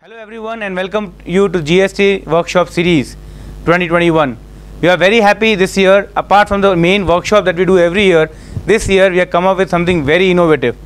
Hello everyone and welcome you to GST Workshop Series 2021. We are very happy this year. Apart from the main workshop that we do every year, this year we have come up with something very innovative.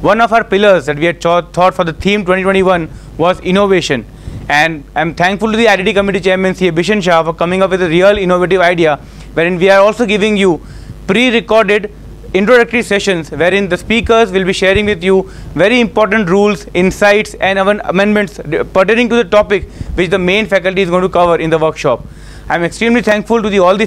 One of our pillars that we had thought for the theme 2021 was innovation. And I'm thankful to the IDT Committee Chairman C. Bishan Shah for coming up with a real innovative idea wherein we are also giving you pre-recorded introductory sessions wherein the speakers will be sharing with you very important rules, insights and amendments pertaining to the topic which the main faculty is going to cover in the workshop. I am extremely thankful to all the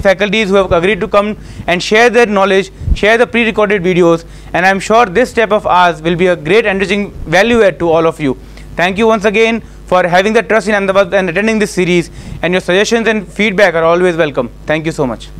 faculties who have agreed to come and share their knowledge, share the pre-recorded videos, and I am sure this step of ours will be a great enriching value add to all of you. Thank you once again for having the trust in Ahmedabad and attending this series, and your suggestions and feedback are always welcome. Thank you so much.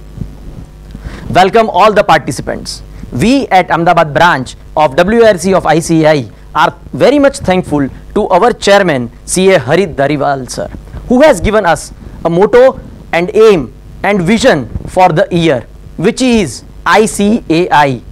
Welcome all the participants. We at Ahmedabad branch of WRC of ICAI are very much thankful to our chairman CA Harit Dhariwal sir, who has given us a motto and aim and vision for the year, which is ICAI: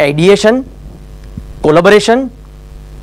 ideation, collaboration,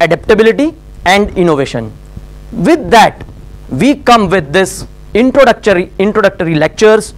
adaptability and innovation. With that, we come with this introductory lectures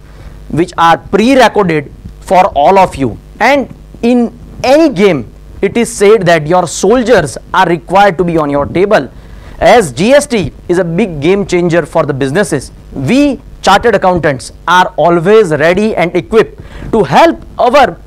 which are pre-recorded for all of you. And in any game, it is said that your soldiers are required to be on your table. As GST is a big game changer for the businesses, we chartered accountants are always ready and equipped to help our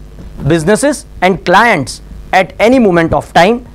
businesses and clients at any moment of time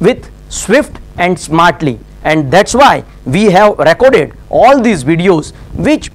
with swift and smartly. And that's why we have recorded all these videos which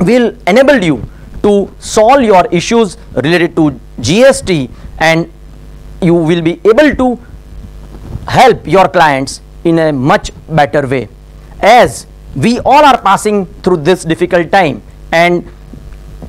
will enable you to solve your issues related to GST, and you will be able to help your clients in a much better way, as we all are passing through this difficult time, and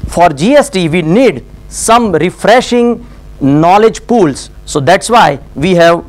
for GST we need some refreshing knowledge pools. So that's why we have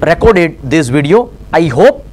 recorded this video. I hope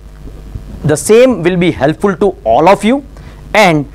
the same will be helpful to all of you, and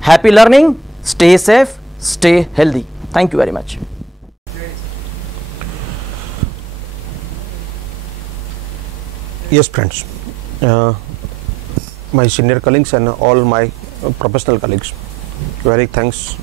happy learning. Stay safe, stay healthy. Thank you very much. Yes, friends, my senior colleagues and all my professional colleagues, very thanks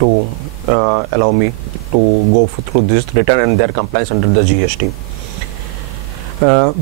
to allow me to go through this return and their compliance under the GST.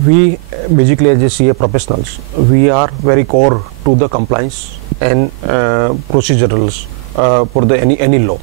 We basically, as a CA professionals, we are very core to the compliance and procedurals for the any law,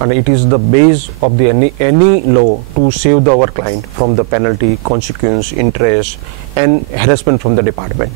and it is the base of the any law to save our client from the penalty, consequence, interest and harassment from the department.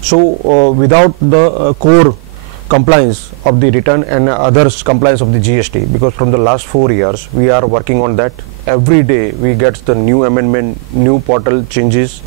So without the core compliance of the return and others compliance of the GST, because from the last 4 years we are working on that. Every day we get the new amendment, new portal changes,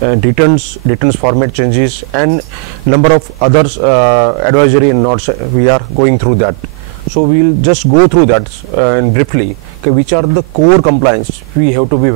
returns format changes, and number of others advisory and notes. We are going through that. So we will just go through that and briefly, okay, which are the core compliance we have to be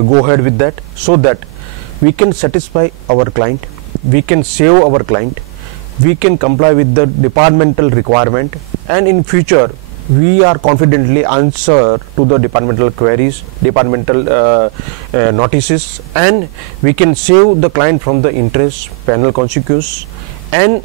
go ahead with that, so that we can satisfy our client, we can save our client, we can comply with the departmental requirement, and in future we are confidently answer to the departmental queries, departmental notices, and we can save the client from the interest, penal consequence and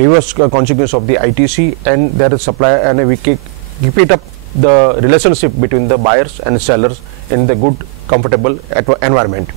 reverse consequence of the ITC and their supply, and we keep it up the relationship between the buyers and sellers in the good, comfortable environment.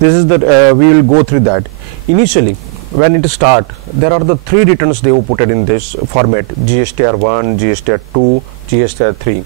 This is the we will go through that. Initially, when it start, there are the 3 returns they have put it in this format: GSTR 1, GSTR 2, GSTR 3.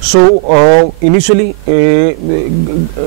So initially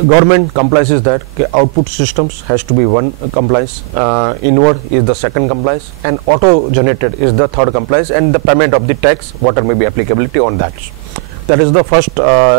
government compliances that output systems has to be one compliance, inward is the second compliance, and auto generated is the third compliance, and the payment of the tax, whatever may be applicability on that. That is the first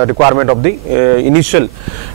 requirement of the initial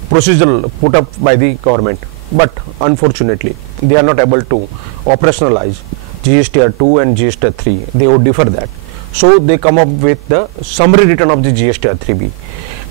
procedural put up by the government. But unfortunately they are not able to operationalize GSTR 2 and GSTR 3. They would differ that. So they come up with the summary return of the GSTR 3B.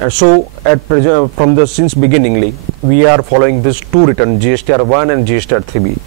And so at present, from the since beginningly, we are following this 2 return, GSTR 1 and GSTR 3B.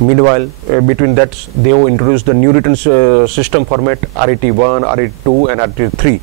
Meanwhile, between that, they have introduced the new return system format RET 1, RET 2 and RET 3.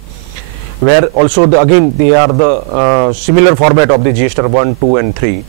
Where also again they are the similar format of the GSTR 1, 2 and 3.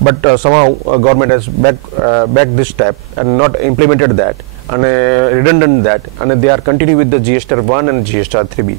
but somehow government has backed this step and not implemented that, and redundant that, and they are continuing with the GST 1 and GST 3B.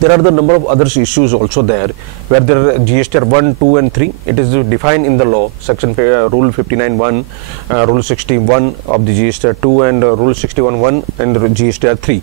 There are the number of other issues also there, where there are GST 1, 2 and 3. It is defined in the law, section rule 59(1), rule 61 of the GST 2 and rule 61(1) and GST 3.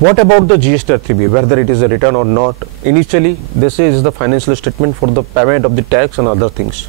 What about the GST 3B, whether it is a return or not? Initially, this is the financial statement for the payment of the tax and other things.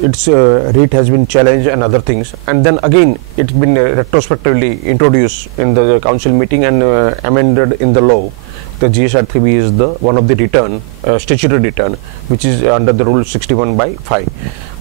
Its rate has been challenged and other things, and then again it's been retrospectively introduced in the council meeting and amended in the law. The GST 3B is the one of the return, statutory return, which is under the rule 61/5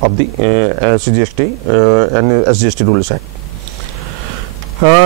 of the CGST and SGST Rules Act.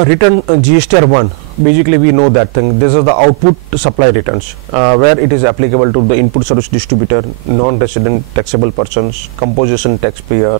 Return GST 1, basically we know that thing. This is the output supply returns, where it is applicable to the input service distributor, non-resident taxable persons, composition taxpayer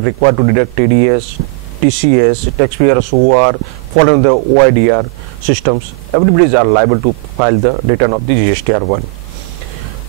required to deduct TDS, TCS, taxpayers who are following the OIDR systems. Everybody are liable to file the return of the GST 1.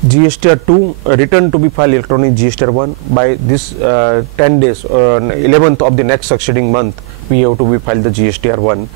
GST 2 return to be filed electronic GST 1 by this 10 days, 11th of the next succeeding month. We have to be filed the GST 1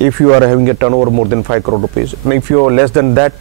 if you are having a turnover more than 5 crore rupees. And if you are less than that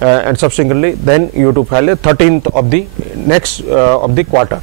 and subsequently, then you have to file a 13th of the next of the quarter.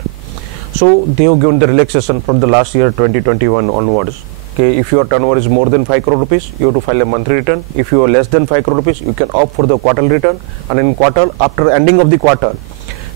So they have given the relaxation from the last year 2021 onwards. Okay, if your turnover is more than 5 crore rupees, you have to file a monthly return. If you are less than 5 crore rupees, you can opt for the quarterly return, and in quarter, after ending of the quarter,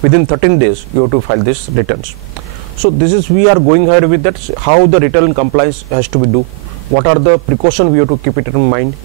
within 13 days, you have to file these returns. So this is, we are going ahead with that, how the return compliance has to be do. What are the precautions we have to keep it in mind.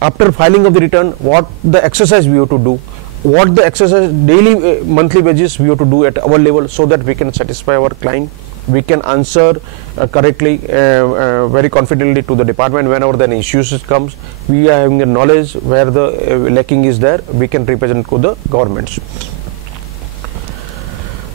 After filing of the return, what the exercise we have to do, what the exercise daily monthly wages we have to do at our level, so that we can satisfy our client. We can answer correctly, very confidently to the department whenever the issues comes. We are having a knowledge where the lacking is there, we can represent to the governments.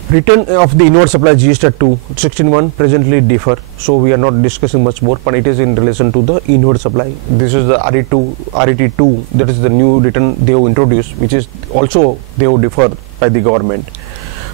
Return of the inward supply GST 2 16(1) presently differ, so we are not discussing much more, but it is in relation to the inward supply. This is the RET2, that is the new return they have introduced, which is also they have differed by the government.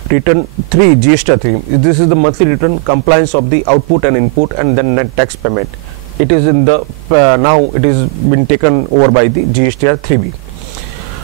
Return 3 GST 3, this is the monthly return compliance of the output and input and then net tax payment. It is in the now it is been taken over by the GST 3B.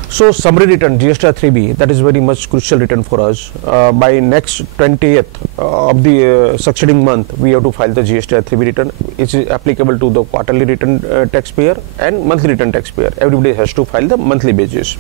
So summary return GST 3B, that is very much crucial return for us. By next 20th of the succeeding month, we have to file the GST 3B return. It is applicable to the quarterly return taxpayer and monthly return taxpayer. Everybody has to file the monthly basis.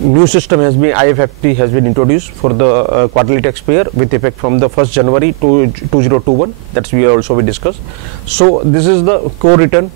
New system has been, IFFT has been introduced for the quarterly taxpayer with effect from the 1st January to 2021. That's we also we discussed. So this is the core return.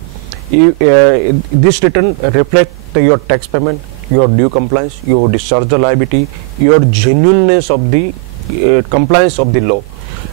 This return reflect your tax payment, your due compliance, your discharge the liability, your genuineness of the compliance of the law.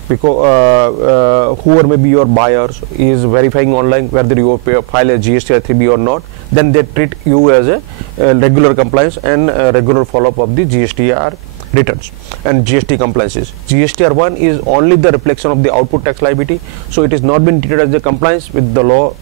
Because whoever may be your buyers is verifying online whether you file a GST 3B or not, then they treat you as a regular compliance and regular follow-up of the GSTR returns and GST compliances. GSTR 1 is only the reflection of the output tax liability, so it is not been treated as a compliance with the law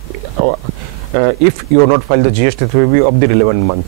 if you have not filed the GST 3B of the relevant month.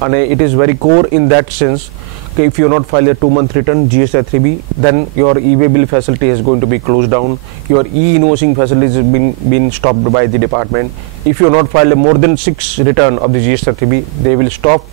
And it is very core in that sense. Okay, if you not file a 2-month return GST 3B, then your e-way bill facility is going to be closed down. Your e-invoicing facility has been stopped by the department. If you not file a more than 6 return of the GST 3B, they will stop.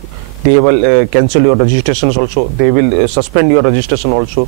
They will cancel your registrations also. They will suspend your registration also.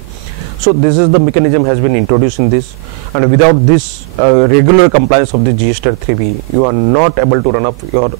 So this is the mechanism has been introduced in this, and without this regular compliance of the GST 3B, you are not able to run up your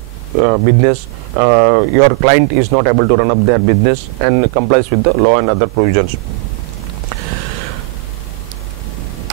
business. Your client is not able to run up their business and complies with the law and other provisions.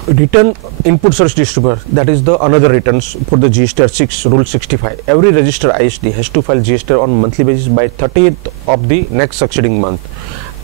Return input service distributor, that is the another returns for the GST 6 rule 65. Every registered ISD has to file GST on monthly basis by 30th of the next succeeding month.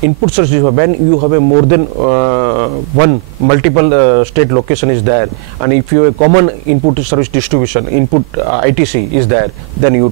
Input service distributor, when you have a more than one multiple state location is there, and if you have a common input service distribution, input ITC is there, then you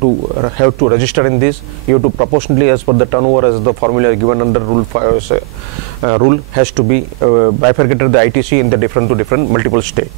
have to register in this. You have to proportionally as per the turnover as the formula given under rule has to be bifurcated the ITC in the different multiple state.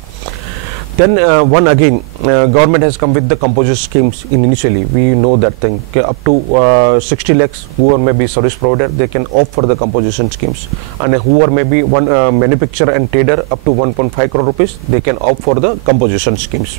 Then one again, government has come with the composite schemes. Initially, we know that thing. Okay, up to 60 lakhs who are maybe service provider, they can opt for the composition schemes, and who are maybe one manufacturer and trader up to 1.5 crore rupees, they can opt for the composition schemes.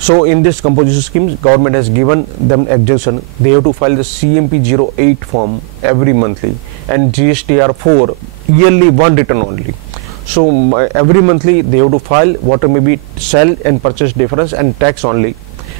So in this composition schemes, government has given them exemption. They have to file the CMP 08 form every monthly and GSTR 4 yearly one return only. So every monthly they have to file what may be sell and purchase difference and tax only,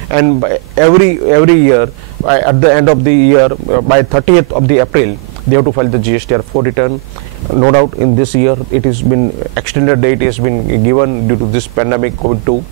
and by every year at the end of the year by 30th of the April they have to file the GSTR 4 return. No doubt in this year it has been extended date has been given due to this pandemic COVID-2,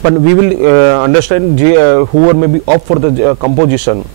but we will understand whoever may be opt for the composition,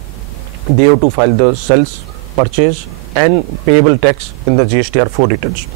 they have to file the sales, purchase and payable tax in the GSTR 4 returns.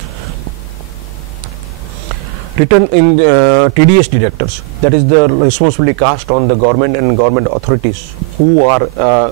Return in TDS deductors, that is the responsibility cast on the government and government authorities who are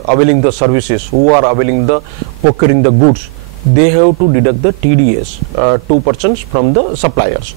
availing the services, who are availing the procuring the goods. They have to deduct the TDS 2% from the suppliers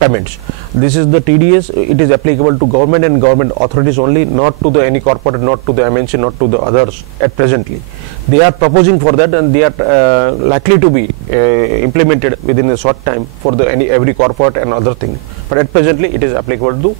payments. This is the TDS. It is applicable to government and government authorities only, not to the any corporate, not to the MNC, not to the others at presently. They are proposing for that, and they are likely to be implemented within a short time for the every corporate and other thing. But at presently it is applicable to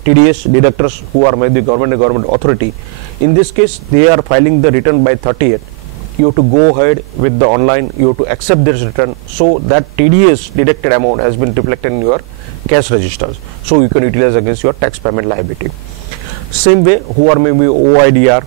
TDS deductors who are by the government and government authority. In this case, they are filing the return by 30th. You have to go ahead with the online, you have to accept this return, so that TDS deducted amount has been reflected in your cash registers, so you can utilize against your tax payment liability. Same way, who are maybe OIDR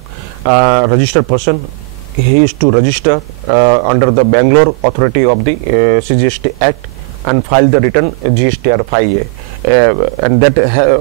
registered person, he is to register under the Bangalore authority of the CGST Act and file the return GSTR 5A, and that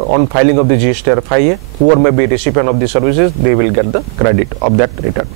on filing of the GSTR 5A, who are maybe recipient of the services, they will get the credit of that return.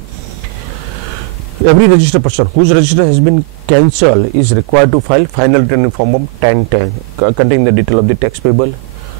Every registered person whose registration has been cancelled is required to file final return in form of 1010 containing the detail of the tax payable.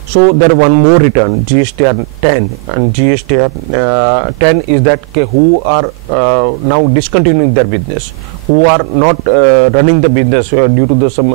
So there one more return, GSTR 10, and GSTR 10 is that who are now discontinuing their business, who are not running the business due to the some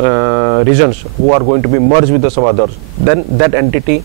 reasons, who are going to be merged with the some others, then that entity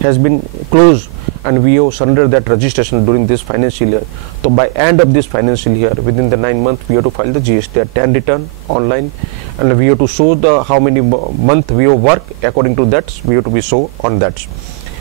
has been closed and we have surrendered that registration during this financial year. So by end of this financial year, within the 9 months, we have to file the GST 10 return online, and we have to show the how many month we have worked. According to that, we have to be show on that.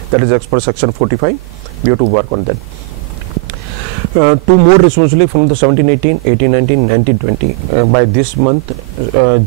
That is as per section 45. We have to work on that. Two more responsibility from the 1718, 1819, 1920. By this month,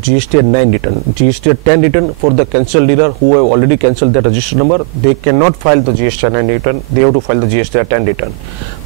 GST 9 return, GST 10 return for the cancelled dealer who have already cancelled the register number, they cannot file the GST 9 return. They have to file the GST 10 return.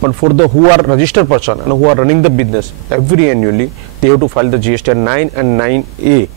But for the who are registered person and who are running the business, every annually they have to file the GST 9 and 9A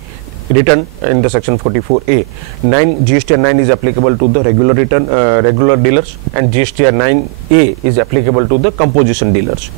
return in the section 44A. 9 GSTR 9 is applicable to the regular return regular dealers, and GSTR 9A is applicable to the composition dealers.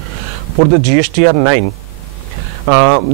For the GSTR 9,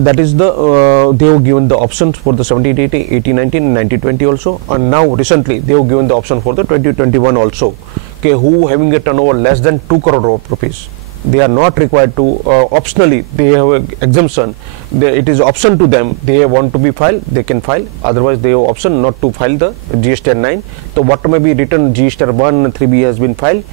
that is the they have given the options for the 1780, 1819, 1920 also, and now recently they have given the option for the 2021 also. Okay, who having a turnover less than 2 crore rupees, they are not required to optionally, they have a exemption, it is option to them. They want to be filed, they can file, otherwise they have option not to file the GSTR 9. So what may be written GSTR 1 and 3B has been filed,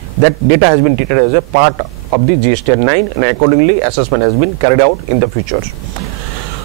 that data has been treated as a part of the GSTR 9, and accordingly assessment has been carried out in the future.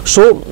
So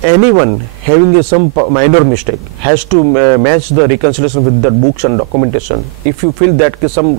anyone having some minor mistake has to match the reconciliation with the books and documentation. If you feel that some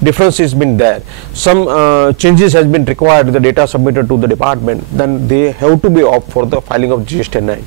difference has been there, some changes has been required, the data submitted to the department, then they have to be opt for the filing of GST 9.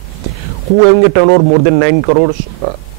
Who having a turnover more than 9 crores,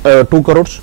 2 crores,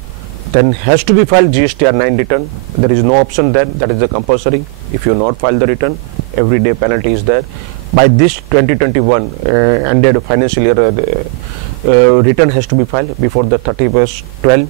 then has to be filed GSTR 9 return. There is no option there, that is the compulsory. If you not file the return, every day penalty is there. By this 2021 ended financial year, return has to be filed before the 31st 12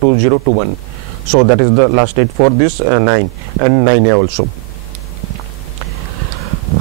2021. So that is the last date for this 9 and 9A also.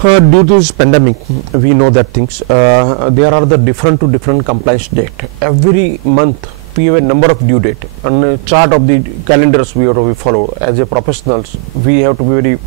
Due to this pandemic, we know that things there are the different compliance date. Every month we have a number of due date, and a chart of the calendars we have to follow. As a professionals, we have to be very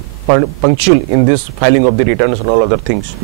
punctual in this filing of the returns and all other things.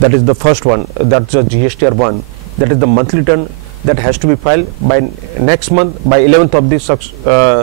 That is the first one, that's the GSTR 1, that is the monthly return that has to be filed by next month, by 11th of the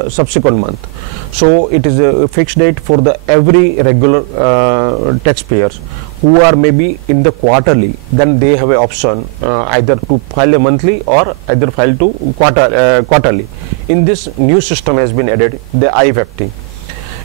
subsequent month. So it is a fixed date for the every regular taxpayers who are maybe in the quarterly, then they have an option either to file a monthly or either file to quarterly. In this new system has been added the IFFT,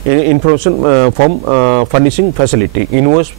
information from furnishing facility, invoice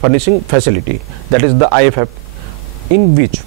furnishing facility, that is the IFF, in which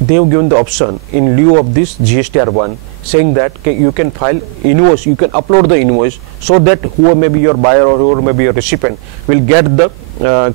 they have given the option in lieu of this GSTR1, saying that you can file invoice, you can upload the invoice, so that whoever may be your buyer or whoever may be your recipient will get the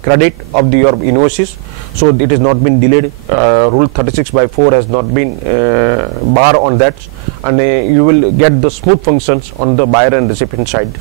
credit of your invoices. So it has not been delayed. Rule 36/4 has not been bar on that, and you will get the smooth functions on the buyer and recipient side.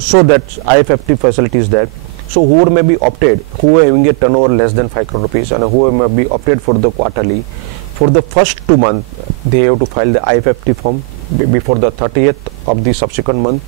So that IFFT facility is there. So whoever may be opted, who are having a turnover less than 5 crore rupees, and whoever may be opted for the quarterly, for the first 2 months they have to file the IFFT form before the 30th of the subsequent month,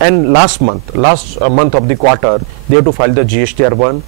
and last month of the quarter they have to file the GSTR1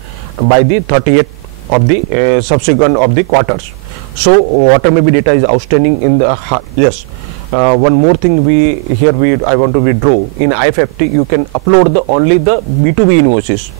by the 30th of the subsequent of the quarters. So whatever may be data is outstanding in the yes. One more thing I want to withdraw. In IFFT you can upload only the B2B invoices.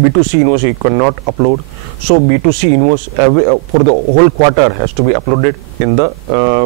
B2C invoice you cannot upload. So B2C invoice for the whole quarter has to be uploaded in the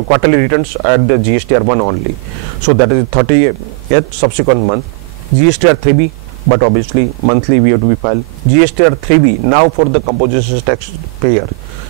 quarterly returns at the GSTR1 only. So that is 30th subsequent month. GSTR3B, but obviously monthly we have to be filed. GSTR3B now for the composition tax payer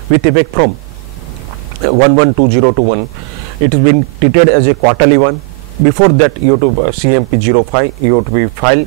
with effect from 11/2021. It has been treated as a quarterly one. Before that you have to CMP05 you have to be filed,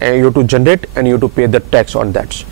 you have to generate and you have to pay the tax on that.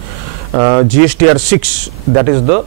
GSTR6, that is the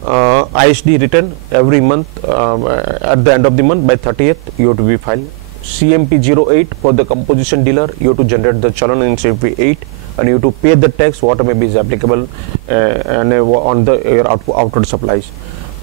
ISD return every month at the end of the month by 30th you have to be filed. CMP08 for the composition dealer, you have to generate the challan in CMP8 and you have to pay the tax whatever may be is applicable and on the outward supplies.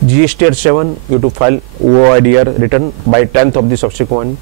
GSTR7 you have to file OIDR return by 10th of the subsequent.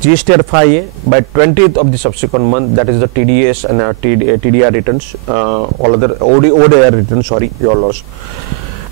GSTR5A by 20th of the subsequent month, that is the TDS and TDR returns, all other ODR returns, sorry, your loss.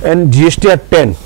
And GSTR10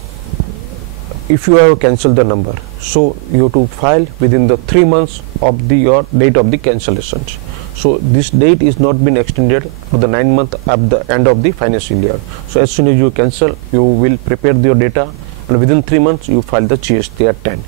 if you have cancelled the number, so you have to file within the 3 months of your date of the cancellations. So this date is not been extended for the 9 month at the end of the financial year. So as soon as you cancel, you will prepare your data and within 3 months you file the GSTR 10.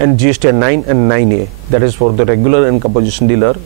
And GSTR 9 and 9A, that is for the regular and composition dealer.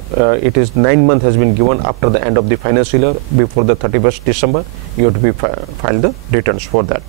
It is 9 months has been given after the end of the financial year. Before the 31st December you have to be file the returns for that.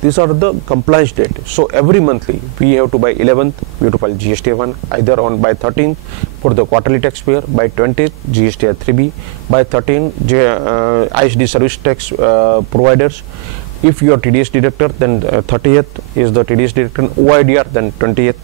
These are the compliance date. So every monthly we have to by 11th we have to file GST1, either on by 13th for the quarterly taxpayer, by 20th GST 3B, by 13th ISD service tax providers. If you are TDS deductor, then 30th is the TDS deductor, OIDR, then 20th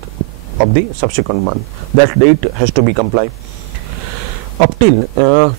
of the subsequent month. That date has to be complied. Up till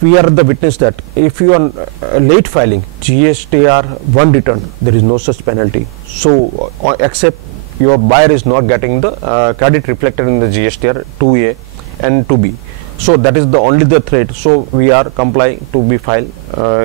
we are the witness that if you are late filing GSTR 1 return, there is no such penalty. So except your buyer is not getting the credit reflected in the GSTR 2A and 2B. So that is the only the threat. So we are complying to be filed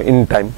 in time.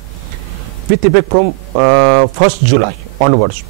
With effect from 1st July onwards,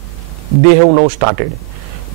they have now started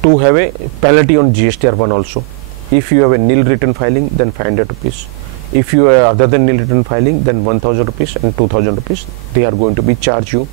to have a penalty on GSTR 1 also. If you have a nil return filing, then 500 rupees. If you are other than nil return filing, then 1000 rupees and 2000 rupees they are going to be charge you.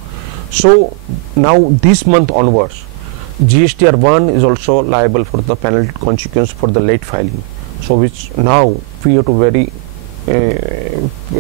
So now this month onwards, GSTR 1 is also liable for the penalty consequence for the late filing. So which now we have to very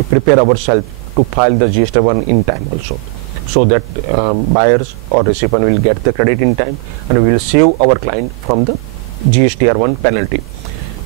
prepare ourselves to file the GSTR 1 in time also, so that buyers or recipient will get the credit in time and we will save our client from the GSTR 1 penalty.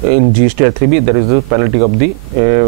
In GSTR 3B there is the penalty of the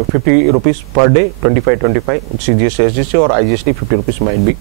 50 rupees per day, 25, CGST, SGST or IGST 50 rupees might be.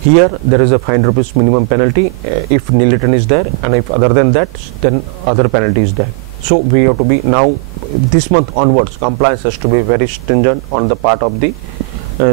Here there is a 500 rupees minimum penalty if nil return is there, and if other than that then other penalty is there. So we have to be now this month onwards, compliance has to be very stringent on the part of the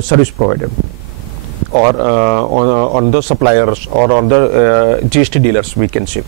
service provider or on the suppliers or on the GST dealers, we can say.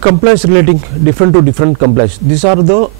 Compliance relating different to different compliance. These are the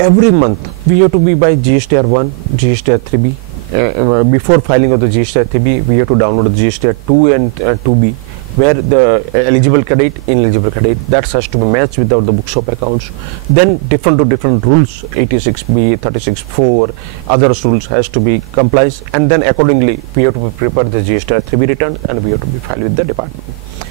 every month we have to be by GSTR 1, GSTR 3B, before filing of the GST 3B, we have to download the GST 2 and 2B, where the eligible credit, ineligible credit, that has to be matched without the books of accounts. Then different rules, 86B, 36(4), others rules has to be complied, and then accordingly we have to prepare the GST 3B return and we have to be filed with the department.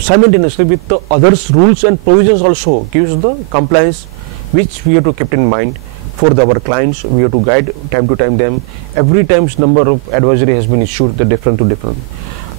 Simultaneously with the others rules and provisions also gives the compliance which we have to keep in mind for our clients. We have to guide time to time them. Every time's number of advisory has been issued, the different to different.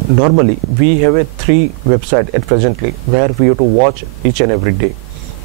Normally we have a 3 website at presently where we have to watch each and every day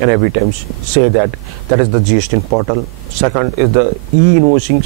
and every time say that is the GST portal. Second is the E-Invoicing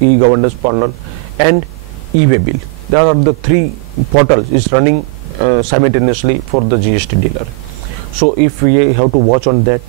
e-governance portal and e-way bill. There are the 3 portals is running simultaneously for the GST dealer. So if we have to watch on that,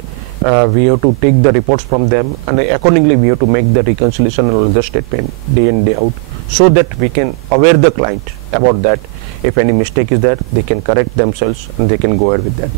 we have to take the reports from them, and accordingly we have to make the reconciliation and all the statement day in day out, so that we can aware the client about that. If any mistake is there, they can correct themselves and they can go ahead with that.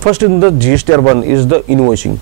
First in the GSTR 1 is the invoicing.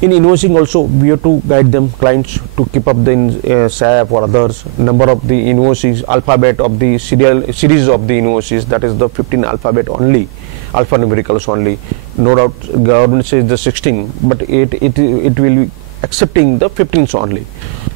In invoicing also we have to guide them clients to keep up the SAP or others, number of the invoices, alphabet of the series of the invoices, that is the 15 alphabet only, alphanumericals only. No doubt government says the 16, but it will be accepting the 15s only.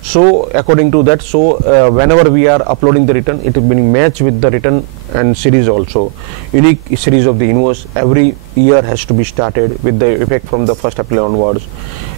So according to that, whenever we are uploading the return, it will be matched with the return and series also. Unique series of the invoice every year has to be started with the effect from the 1st April onwards.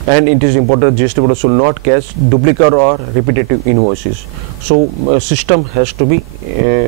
And it is important GST board should not catch duplicate or repetitive invoices. So system has to be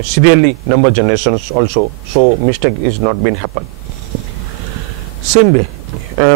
serially number generations also, so mistake is not been happen. Same way,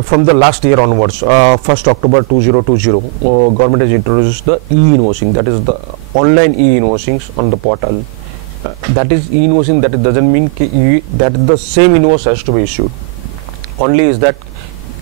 from the last year onwards, 1st October 2020, government has introduced the E-Invoicing, that is the online E-Invoicings on the portal. That is E-Invoicing, that doesn't mean that the same invoice has to be issued. Only is that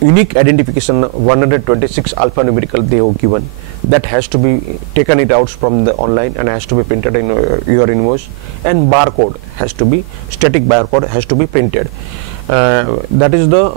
unique identification 126 alphanumerical they have given, that has to be taken it out from the online and has to be printed in your invoice, and barcode has to be, static barcode has to be printed. That is the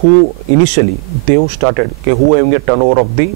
who initially they have started, who having a turnover of the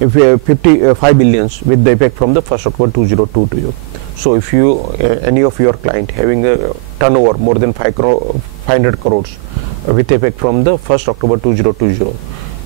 55 billions with the effect from the 1st October 2020. So if you any of your client having a turnover more than 500 crores with effect from the 1st October 2020,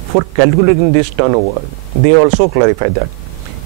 for calculating this turnover, they also clarify that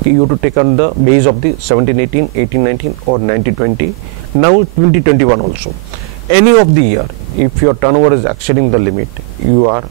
you have to take on the base of the 17-18, 18-19 or 19-20, now 2021 also. Any of the year, if your turnover is exceeding the limit, you are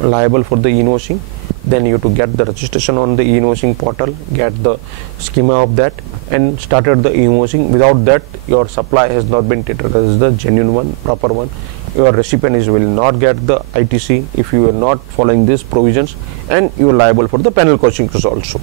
liable for the invoicing. Then you have to get the registration on the invoicing portal, get the schema of that, and started the invoicing. Without that, your supply has not been treated as the genuine one, proper one. Your recipient will not get the ITC if you are not following these provisions, and you are liable for the penal consequences also.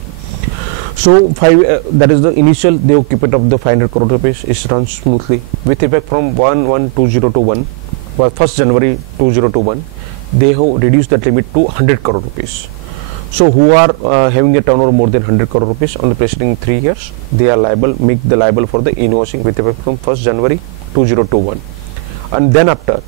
So that is the initial, they will keep it up the 500 crore rupees, is run smoothly with effect from 1/1/2021, 1st January 2021. They have reduced that limit to 100 crore rupees. So who are having a turnover more than 100 crore rupees on the preceding 3 years, they are liable for the invoicing with effect from 1st January 2021. And then after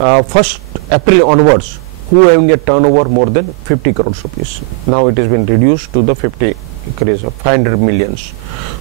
1st April onwards, who having a turnover more than 50 crores rupees, now it has been reduced to the 500 millions.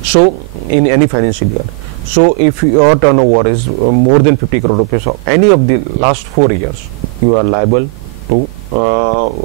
So in any financial year, so if your turnover is more than 50 crore rupees of any of the last 4 years, you are liable to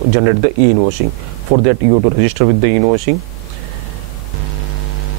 generate the e-invoicing. For that, you have to register with the invoicing.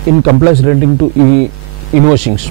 In compliance relating to e-invoicings,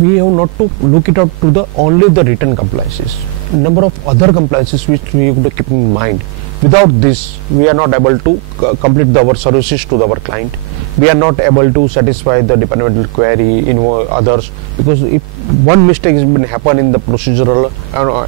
we have not to look it out to the only the written compliances. Number of other compliances which we have to keep in mind. Without this, we are not able to complete our services to our client. We are not able to satisfy the departmental query, others, because if one mistake has been happen in the procedural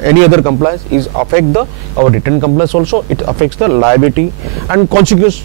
any other compliance is affect our written compliance also. It affects the liability and consequence,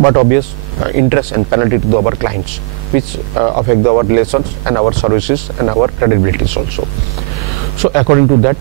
but obvious interest and penalty to our clients, which affect our relations and our services and our credibilities also. So according to that,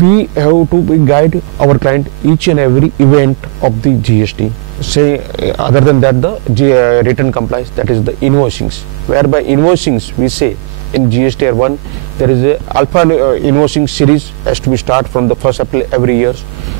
we have to guide our client each and every event of the GST. Say other than that, the written compliance, that is the invoicings, whereby invoicings we say in GST 1, there is a alpha invoicing series has to be start from the 1st April every year,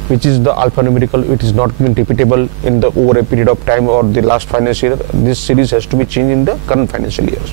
which is the alphanumerical. It is not been repeatable in the over a period of time or the last financial year. This series has to be changed in the current financial years.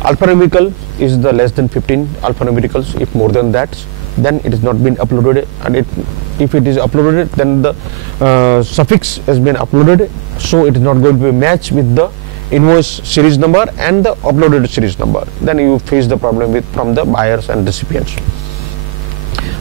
Alphanumerical is the less than 15 alphanumericals. If more than that, then it has not been uploaded, and if it is uploaded, then the suffix has been uploaded, so it is not going to be matched with the invoice series number and the uploaded series number. Then you face the problem with from the buyers and recipients.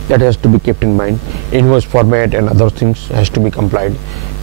That has to be kept in mind. Invoice format and other things has to be complied.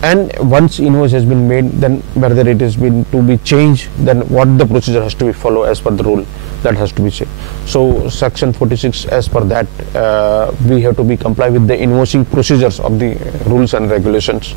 And once invoice has been made, then whether it has been to be changed, then what the procedure has to be followed as per the rule, that has to be said. So section 46, as per that, we have to be comply with the invoicing procedures of the rules and regulations.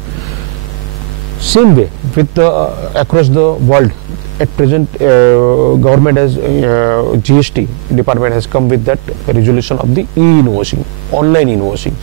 Same way with across the world, at present government has GST department has come with that resolution of the e-invoicing, online invoicing.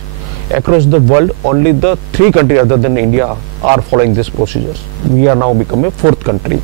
Across the world, only the 3 countries other than India are following these procedures. We are now become a 4th country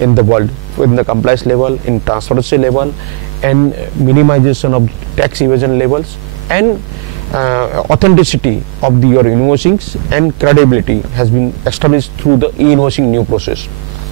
in the world in the compliance level, in transparency level, and minimization of tax evasion levels, and authenticity of your invoicings and credibility has been established through the e-invoicing new process,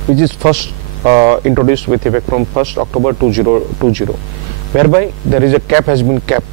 which is first introduced with effect from 1st October 2020, whereby there is a cap has been kept.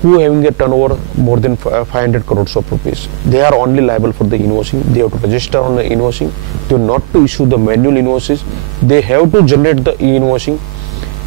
Who having a turnover more than 500 crores of rupees, they are only liable for the invoicing. They have to register on the invoicing. They have not to issue the manual invoices. They have to generate the e-invoicing.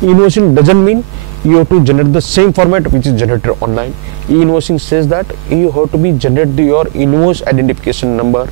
E-invoicing doesn't mean you have to generate the same format which is generated online. E-invoicing says that you have to be generate your invoice identification number,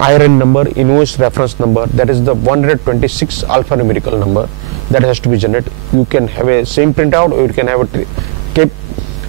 IRN number, invoice reference number, that is the 126 alphanumerical number that has to be generated. You can have a same printout, or you can have a keep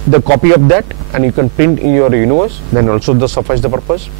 the copy of that, and you can print in your invoice, then also the suffice the purpose.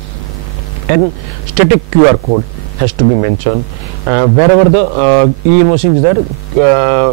And static QR code has to be mentioned wherever the e-invoicing is there.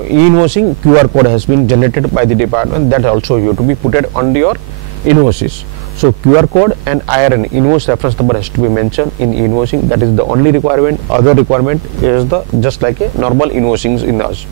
E-invoicing QR code has been generated by the department, that also you have to be put it on your invoices. So QR code and IRN, invoice reference number, has to be mentioned in e-invoicing. That is the only requirement. Other requirement is the just like a normal invoicings in us.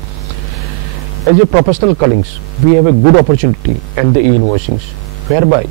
As a professional colleagues, we have a good opportunity and the e-invoicings, whereby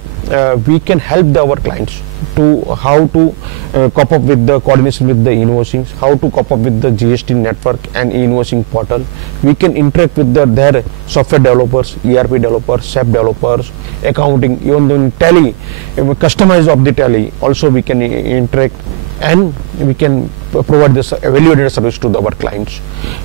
we can help our clients to how to cope up with the coordination with the invoicings, how to cope up with the GST network and e-invoicing portal. We can interact with their software developers, ERP developers, SAP developers, accounting, even in Tally, customize of the Tally. Also we can interact, and we can provide this evaluated service to our clients.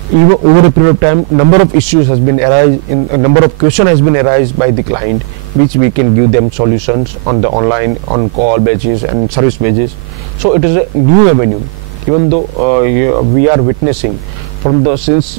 Even over a period of time, number of issues has been arise, in a number of question has been arised by the client, which we can give them solutions on the online, on call basis and service basis. So it is a new avenue. Even though we are witnessing from the since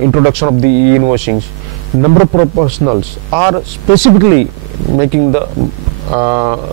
introduction of the e-invoicings, number of professionals are specifically making the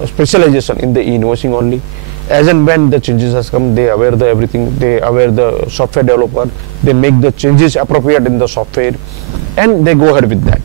specialization in the e-invoicing only. As and when the changes has come, they aware the everything, they aware the software developer, they make the changes appropriate in the software, and they go ahead with that.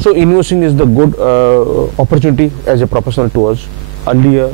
So invoicing is the good opportunity as a professional to us. Earlier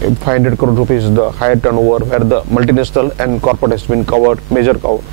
500 crore rupees is the higher turnover, where the multinational and corporate has been covered, major cover.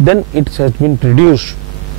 Then it has been reduced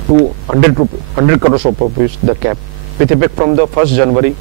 to 100 crores of rupees, the cap, with effect from the 1st January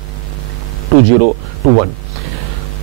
2021.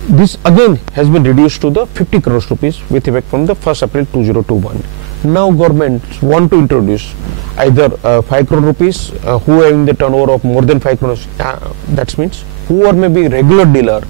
This again has been reduced to the 50 crores rupees with effect from the 1st April 2021. Now government want to introduce either 5 crore rupees who having the turnover of more than 5 crores, that means who are maybe regular dealer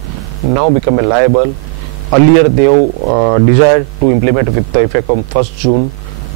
now become a liable. Earlier they have desired to implement with the effect of 1st June,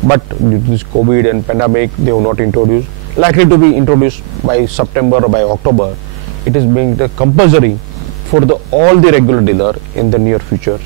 but due to this COVID and pandemic they have not introduced. Likely to be introduced by September or by October. It is being compulsory for all the regular dealer in the near future.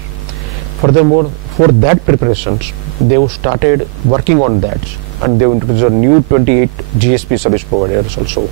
Furthermore, for that preparations, they have started working on that, and they have introduced a new 28 GSP service providers also.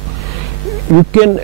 You can,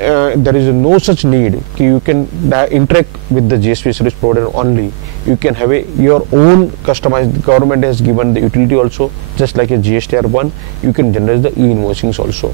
there is no such need. You can interact with the GSP service provider only. You can have your own customized. Government has given the utility also, just like a GST 1. You can generate the e-invoicings also.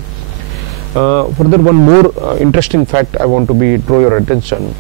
Further, one more interesting fact I want to draw your attention.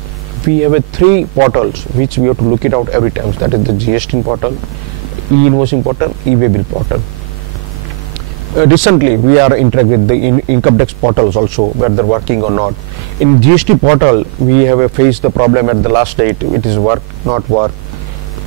We have 3 portals which we have to look it out every time. That is the GST portal, e-invoicing portal, e-way bill portal. recently we are interacting with the income tax portals also, whether working or not. In GST portal we have faced the problem at the last date, it is work not work,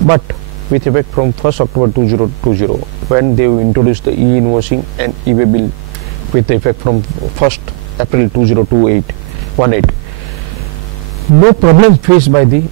but with effect from 1st October 2020, when they introduced the e-invoicing and e-way bill with effect from 1st April 2018, no problem faced by the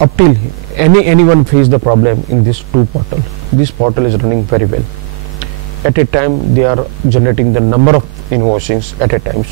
up till anyone faced the problem in this two portal. This portal is running very well. At a time they are generating the number of invoicings at a time.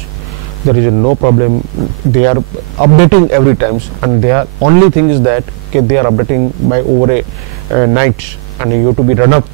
There is no problem. They are updating every times, and their only thing is that they are updating by over a night, and you have to be run up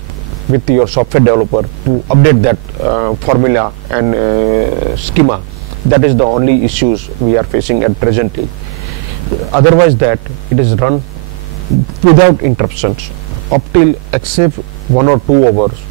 with your software developer to update that formula and schema. That is the only issues we are facing at presently. Otherwise that it is run without interruptions up till except 1 or 2 hours.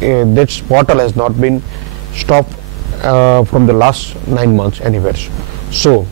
This portal has not been stopped from the last 9 months anywhere. So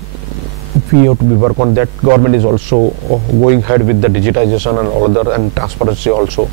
we have to be work on that. Government is also going ahead with the digitization and all other, and transparency also.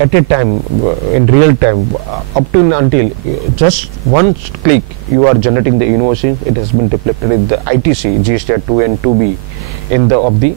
At a time, in real time, up to until just one click you are generating the invoicing, it has been reflected in the ITC, GST 2 and 2B in the of the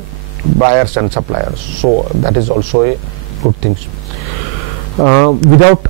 buyers and suppliers. So that is also a good thing. Without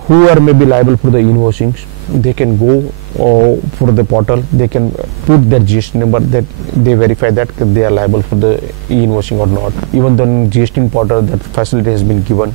who are maybe liable for the invoicings, they can go for the portal, they can put their GST number, that they verify that they are liable for the e-invoicing or not. Even though in GST portal that facility has been given,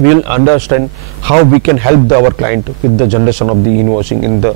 we will understand how we can help our client with the generation of the invoicing in the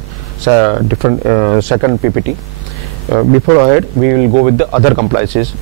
different second PPT. Before ahead, we will go with the other compliances.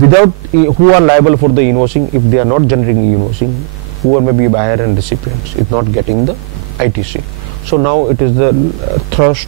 Without who are liable for the invoicing, if they are not generating invoicing, who are maybe buyer and recipients is not getting the ITC. So now it is the thrust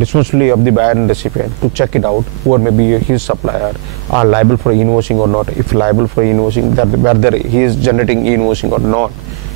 responsibility of the buyer and recipient to check it out, who are maybe his supplier are liable for invoicing or not. If liable for invoicing, that whether he is generating invoicing or not.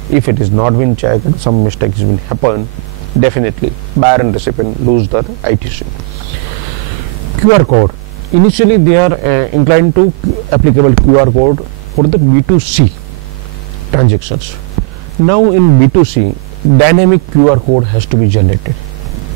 If it is not been checked, some mistakes been happen, definitely buyer and recipient lose the ITC. QR code. Initially they are inclined to applicable QR code for the B2C transactions. Now in B2C, dynamic QR code has to be generated.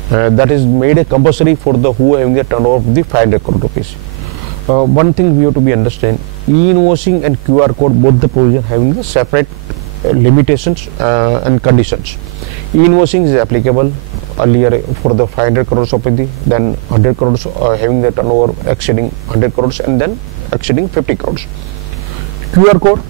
That is made a compulsory for the who having the turnover of the 500 crore rupees. One thing we have to be understand, e-invoicing and QR code, both the provision having the separate limitations and conditions. E-invoicing is applicable earlier for the 500 crores OPD, then 100 crores having the turnover exceeding 100 crores and then exceeding 50 crores. QR code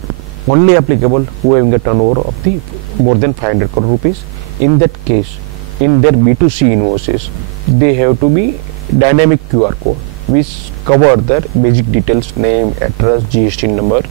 only applicable who having the turnover of the more than 500 crore rupees. In that case, in their B2C invoices, they have to be dynamic QR code, which cover their basic details, name, address, GST number,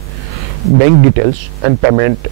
bank details and payment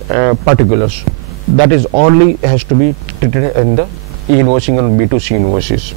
particulars. That is only has to be treated in the e-invoicing and B2C invoices.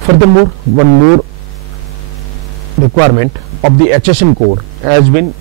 Furthermore, one more requirement of the HSN code has been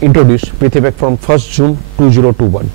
introduced with effect from 1st June 2021.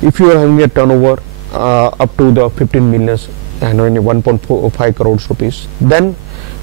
If you are having a turnover up to the 15 millions and 1.5 crores rupees, then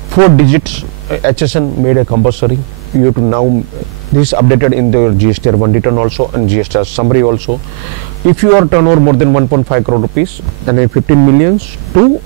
4 digits HSN made a compulsory. You have to now, this is updated in the GSTR 1 return also and GSTR summary also. If you are turnover more than 1.5 crore rupees and 15 millions to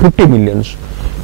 50 millions,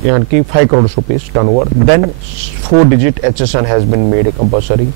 5 crores rupees turnover, then 4 digit HSN has been made a compulsory.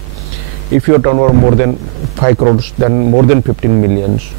If your turnover more than 5 crores, then more than 15 millions,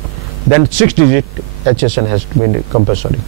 then 6 digit HSN has been compulsory.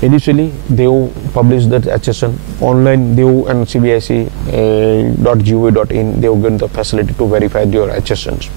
Initially, they published that HSN online, they and CBIC.gov.in, they have given the facility to verify your HSNs.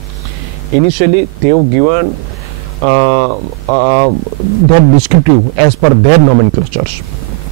Initially, they have given their descriptive as per their nomenclatures.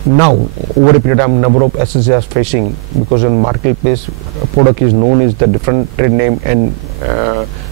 Now, over a period of time, number of SSs are facing, because in marketplace product is known as the different trade name and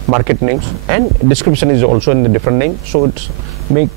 market names, and description is also in the different name, so it's make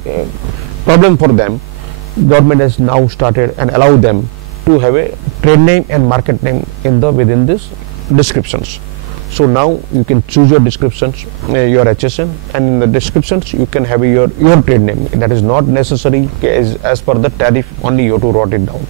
problem for them. Government has now started and allow them to have a trade name and market name in the within this descriptions. So now you can choose your descriptions, your HSN, and in the descriptions you can have your trade name. That is not necessary as per the tariff, only you have to write it down.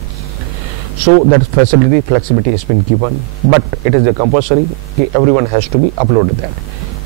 So that facility, flexibility has been given, but it is a compulsory, everyone has to be uploaded that.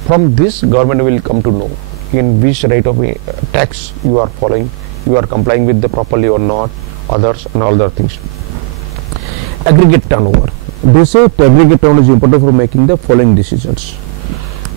From this, government will come to know in which rate of tax you are following, you are complying with the properly or not, others and all other things. Aggregate turnover. They say aggregate turnover is important for making the following decisions.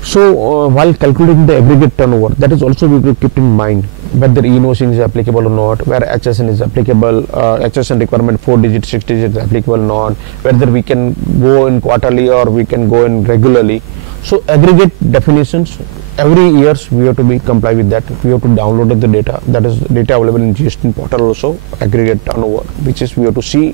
So while calculating the aggregate turnover, that is also we will keep in mind whether e-invoicing is applicable or not, where HSN is applicable, HSN requirement 4 digit, 6 digit is applicable or not, whether we can go in quarterly or we can go in regularly. So aggregate definitions, every years we have to be comply with that. We have to download the data, that is data available in GST portal also, aggregate turnover, which is we have to see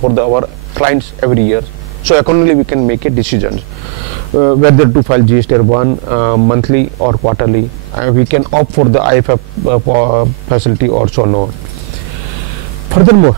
for our clients every year. So accordingly we can make a decision whether to file GST 1 monthly or quarterly. We can opt for the IFF facility also or not. Furthermore,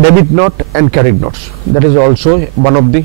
debit note and credit notes, that is also one of the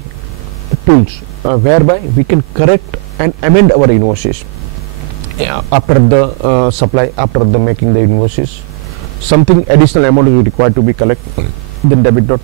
tools whereby we can correct and amend our invoices after the supply, after the making the invoices. Something additional amount is required to be collected, then debit note.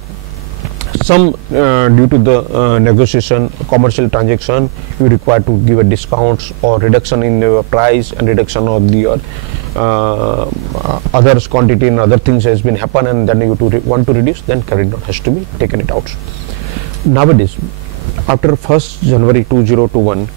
Some due to the negotiation, commercial transaction, you require to give a discounts or reduction in the price and reduction of the others quantity and other things has been happen, and then you want to reduce, then credit note has to be taken it out. Nowadays, after 1st January 2021,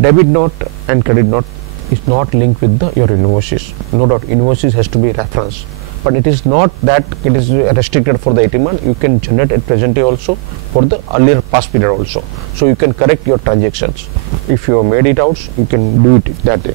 debit note and credit note is not linked with your invoices. No doubt, invoices has to be referenced, but it is not that it is restricted for the 18 months. You can generate at present day also for the earlier past period also. So you can correct your transactions. If you have made it out, you can do it that way.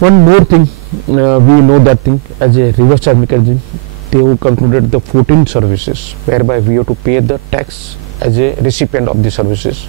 One more thing, we know that thing as a reverse charge mechanism, they have concluded the 14 services whereby we have to pay the tax as a recipient of the services.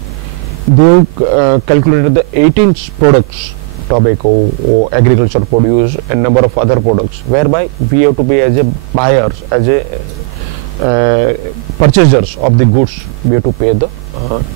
They have calculated the 18 products, tobacco or agricultural produce and number of other products, whereby we have to pay as a buyers, as a purchasers of the goods, we have to pay the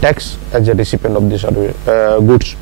tax as a recipient of the service, goods.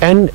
And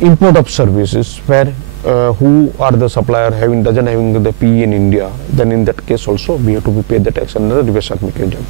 import of services, where who are the supplier doesn't having the PE in India, then in that case also we have to be paid the tax under the reverse charge mechanism.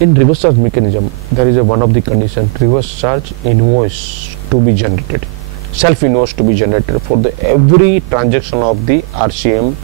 In reverse charge mechanism, there is one of the conditions, reverse charge invoice to be generated, self invoice to be generated for the every transaction of the RCM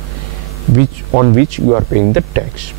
on which you are paying the tax,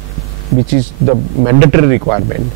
which is the mandatory requirement.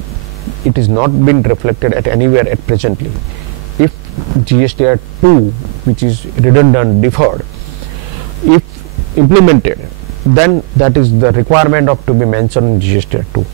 It is not been reflected at anywhere at presently. If GST 2, which is redundant, deferred, if implemented, then that is the requirement of to be mentioned in GST 2,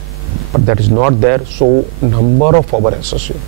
but that is not there. So number of our associates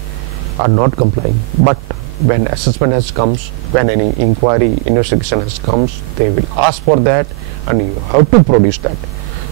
are not complying, but when assessment has comes, when any inquiry investigation has comes, they will ask for that and you have to produce that.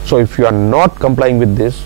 So if you are not complying with this,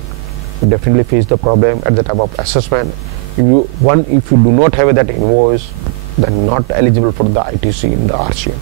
you definitely face the problem at the time of assessment. If you do not have that invoice, then not eligible for the ITC in the RCM.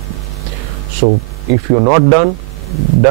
So if you are not done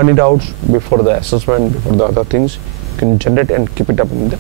it out before the assessment, before the other things, you can generate and keep it up in the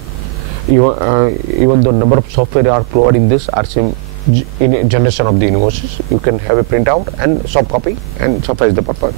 even though number of software are providing this RCM in generation of the invoices, you can have a printout and soft copy and suffice the purpose.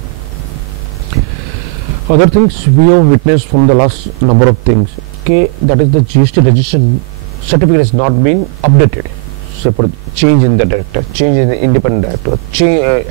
Other things we have witnessed from the last number of things, okay, that is the GST registration certificate has not been updated. So change in the director, change in the independent director,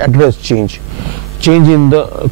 address change in the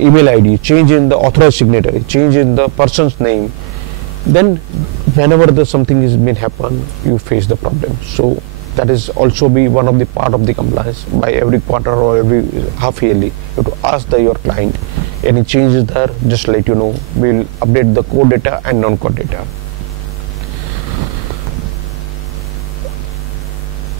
email ID, change in the authorized signatory, change in the person's name. Then whenever the something is been happen, you face the problem. So that is also be one of the part of the compliance. By every quarter or every half yearly, you have to ask your client any changes there, just let you know. We will update the core data and non-core data.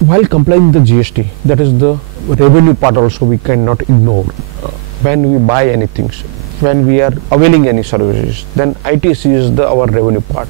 While complying the GST, that is the revenue part also we cannot ignore. When we buy anything, when we are availing any services, then ITC is our revenue part.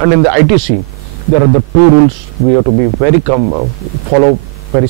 And in the ITC, there are the two rules we have to be very follow very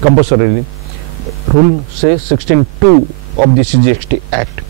compulsorily. Rule says 16(2) of the CGST Act,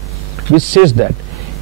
which says that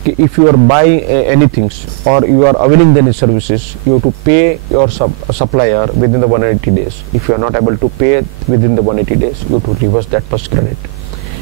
if you are buying anything or you are availing any services, you have to pay your supplier within the 180 days. If you are not able to pay within the 180 days, you have to reverse that first credit.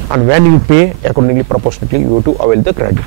And when you pay, accordingly, proportionately, you have to avail the credit.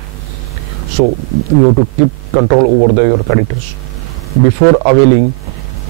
So you have to keep control over your creditors before availing.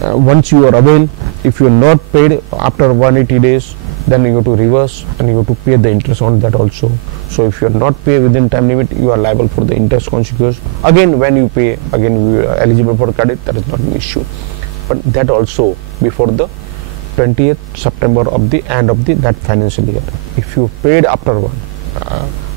Once you are availed, if you are not paid after 180 days, then you have to reverse and you have to pay the interest on that also. So if you are not paid within time limit, you are liable for the interest consequence. Again, when you pay, again you are eligible for credit. That is not an issue. But that also before the 20th September of the end of that financial year. If you paid after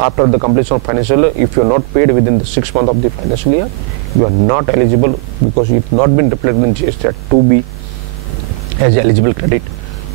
after the completion of financial year, if you are not paid within the 6 months of the financial year, you are not eligible, because you have not been reflected in GST 2B as eligible credit.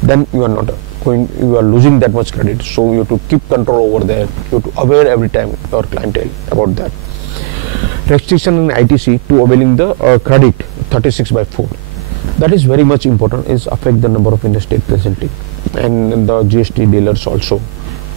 Then you are not you are losing that much credit. So you have to keep control over there. You have to aware every time your clientele about that. Restriction in ITC to availing the credit 36/4. That is very much important. Is affect the number of interstate presenting and the GST dealers also,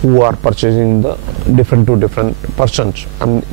who are purchasing the different to different persons, and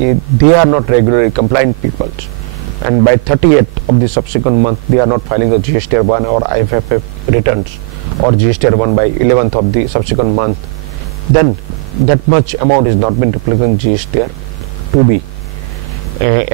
they are not regularly compliant people, and by 30th of the subsequent month they are not filing the GST 1 or IFFF returns or GST 1 by 11th of the subsequent month, then that much amount is not been reflected in GST 2B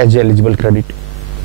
as eligible credit,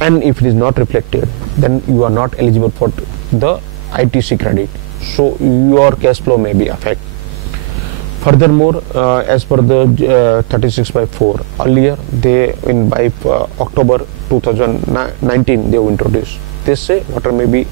and if it is not reflected, then you are not eligible for the ITC credit. So your cash flow may be affected. Furthermore, as per the 36/4, earlier they by October 2019 they have introduced. They say water may be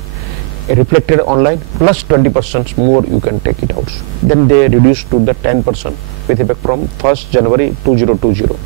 reflected online plus 20% more you can take it out. Then they reduced to the 10% with effect from 1st January 2020.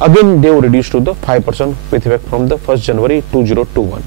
Again they have reduced to the 5% with effect from the 1st January 2021.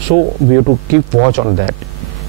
So we have to keep watch on that.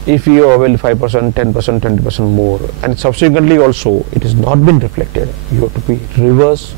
If you avail 5%, 10%, 20% more, and subsequently also it has not been reflected, you have to be reverse.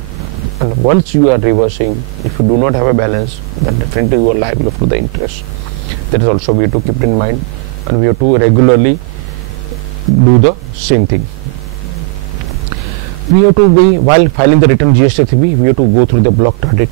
And once you are reversing, if you do not have a balance, then definitely you are liable for the interest. That is also we have to keep in mind, and we have to regularly do the same thing. We have to be, while filing the return GST 3B, we have to go through the block credit.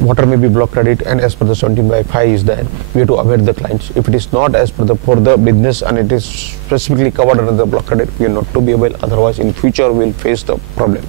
Water may be block credit, and as per the 17/5 is that we have to aware the clients. If it is not as per the for the business and it is specifically covered under the block credit, we are not to be able. Otherwise, in future we will face the problem.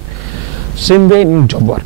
Same way in job work.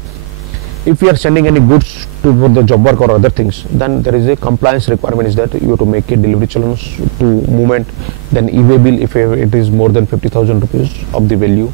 If we are sending any goods to for the job work or other things, then there is a compliance requirement is that you have to make a delivery challenge to movement. Then e-way bill if it is more than 50,000 rupees of the value.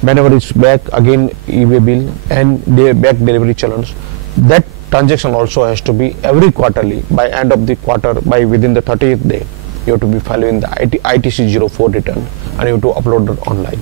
Whenever it's back, again e-way bill and back delivery challenge. That transaction also has to be every quarterly, by end of the quarter, by within the 30th day you have to be filing the ITC 04 return, and you have to upload it online.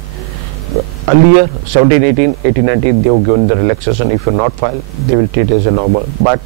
Earlier 17, 18, 18, 19 they have given the relaxation. If you not file, they will treat it as a normal, but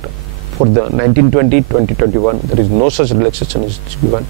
for the 19, 20, 20, 21 there is no such relaxation is given.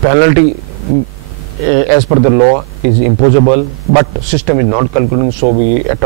Penalty as per the law is imposable, but system is not calculating, so we at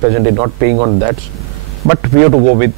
present is not paying on that. But we have to go with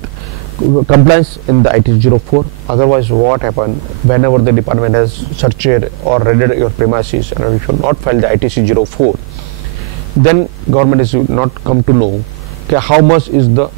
compliance in the ITC 04. Otherwise, what happen whenever the department has searched or raided your premises, and if you not file the ITC 04, then government is not come to know how much is the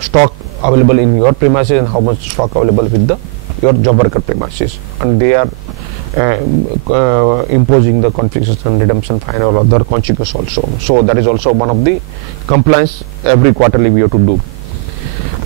stock available in your premises and how much stock available with your job worker premises, and they are imposing the confiscation, redemption fine or other consequences also. So that is also one of the compliance every quarterly we have to do.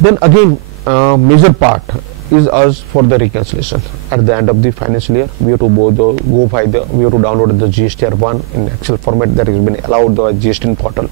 Then again, major part is us for the reconciliation at the end of the financial year. We have to we have to download the GST 1 in Excel format that has been allowed the GST portal,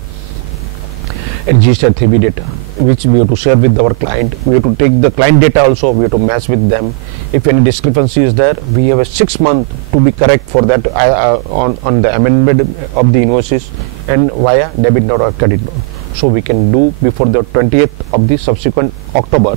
and GST 3B data, which we have to share with our client. We have to take the client data also, we have to match with them. If any discrepancy is there, we have a 6 month to be correct for that on the amendment of the invoices and via debit note or credit note. So we can do before the 20th of the subsequent October,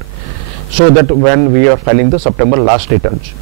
so that when we are filing the September last returns.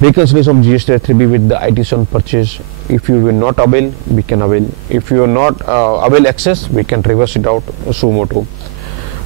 Reconciliation of GST 3B with the ITC on purchase. If you will not avail, we can avail. If you are not avail excess, we can reverse it out sumo motu.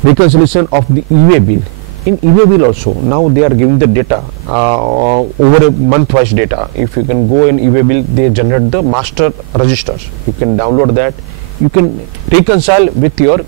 Reconciliation of the e-way bill. In e-way bill also, now they are giving the data over a month-wise data. If you can go in e-way bill, they generate the master registers. You can download that. You can reconcile with your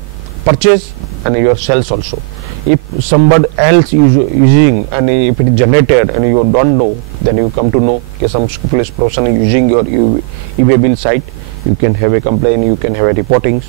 purchase and your sales also. If somebody else is using, and if it is generated and you don't know, then you come to know some scrupulous person is using your e-way bill site, you can have a complaint, you can have a reportings.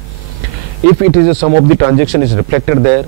If it is a sum of the transaction is reflected there,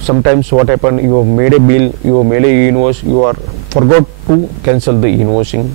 sometimes what happen, you have made a bill, you have made a e-invoice, you are forgot to cancel the e-invoicing,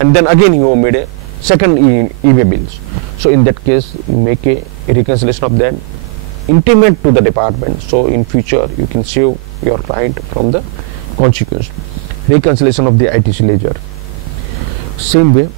and then again you have made a second e-way bills. So in that case, you make a reconciliation of that, intimate to the department, so in future you can save your client from the consequence. Reconciliation of the ITC ledger. Same way,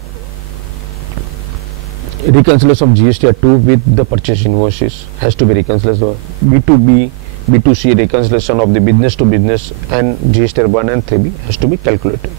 reconciliation of GST2 with the purchase invoices has to be reconciled. B2B, B2C reconciliation of the business to business and GST 1 and 3B has to be calculated.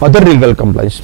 Other legal compliance.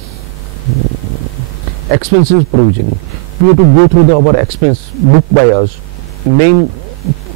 Expenses provisioning. We have to go through our expense book by us, name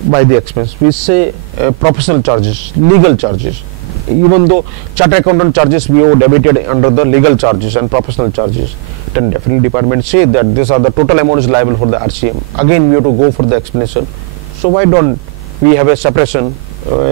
by the expense. We say professional charges, legal charges. Even though chartered accountant charges we have debited under the legal charges and professional charges, then definitely department say that these are the total amount is liable for the RCM. Again we have to go for the explanation. So why don't we have a separation,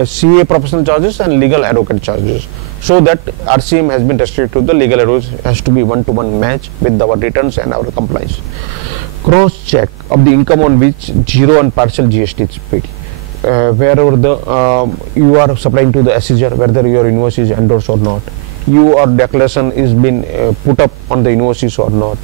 CA professional charges and legal advocate charges, so that RCM has been restricted to the legal advocate, has to be one-to-one match with our returns and our compliance. Cross check of the income on which zero and partial GST is paid. Wherever you are supplying to the SCR, whether your invoice is endorsed or not, your declaration is been put up on the invoices or not.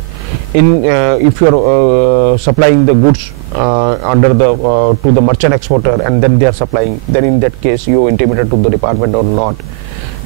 If you are supplying the goods under the to the merchant exporter and then they are supplying, then in that case you intimated to the department or not,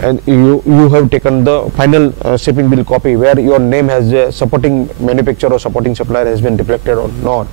and you have taken the final shipping bill copy where your name has a supporting manufacturer or supporting supplier has been reflected or not.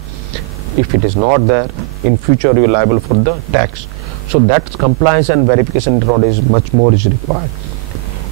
If it is not there, in future you are liable for the tax. So that compliance and verification is much more is required.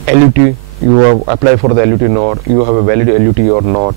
LUT, you have applied for the LUT or not, you have a valid LUT or not.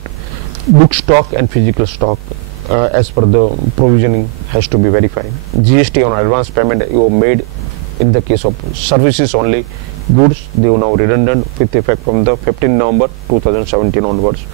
Book stock and physical stock as per the provisioning has to be verified. GST on advance payment you have made in the case of services only. Goods, they are now redundant with effect from the 15 November 2017 onwards.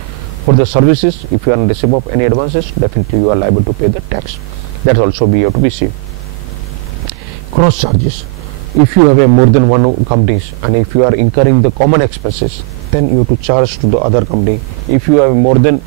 For the services, if you are in receipt of any advances, definitely you are liable to pay the tax. That also we have to be seen. Cross charges. If you have a more than one companies and if you are incurring the common expenses, then you have to charge to the other company. If you have more than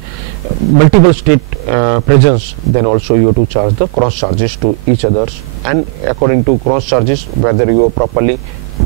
multiple state presence, then also you have to charge the cross charges to each others. And according to cross charges, whether you are properly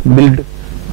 billed,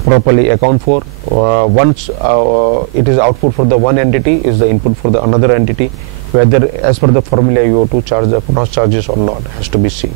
properly account for, once it is output for the one entity is the input for the another entity, whether as per the formula you have to charge the cross charges or not has to be seen.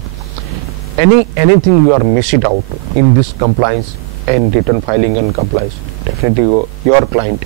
Anything you are missed out in this compliance and return filing and compliance, definitely your client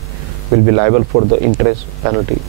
will be liable for the interest penalty.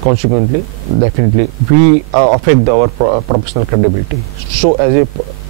Consequently, definitely we affect our professional credibility. So as a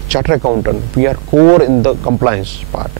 chartered accountant, we are core in the compliance part.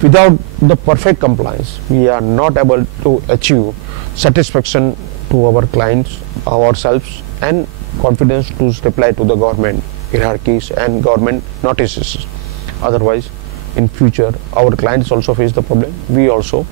Without the perfect compliance, we are not able to achieve satisfaction to our clients, ourselves, and confidence to reply to the government hierarchies and government notices. Otherwise, in future, our clients also face the problem. We also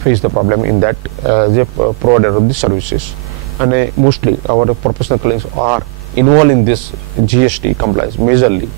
face the problem in that as a provider of the services. And mostly our professional colleagues are involved in this GST compliance majorly.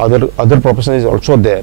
Other professionals is also there,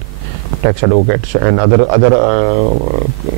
tax advocates and other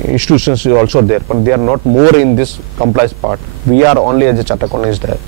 institutions is also there, but they are not more in this compliance part. We are only as a chartered accountant there.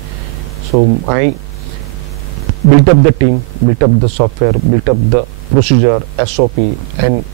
So I built up the team, built up the software, built up the procedure, SOP and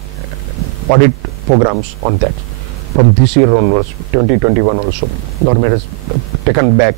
audit programs on that. From this year onwards, 2021 also, government has taken back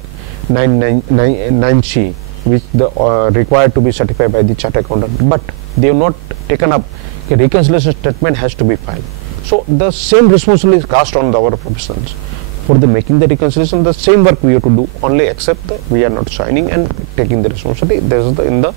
9C, which the required to be certified by the chartered accountant, but they have not taken up a reconciliation statement has to be filed. So the same responsibility is cast on our professionals for the making the reconciliation. The same work we have to do, only except that we are not signing and taking the responsibility. This is in the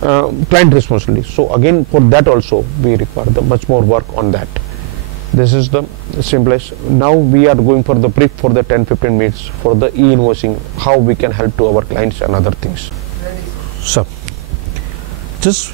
client responsibility. So again, for that also we require the much more work on that. This is the simplest. Now we are going for the brief for the 10-15 minutes for the e-invoicing, how we can help to our clients and other things. So just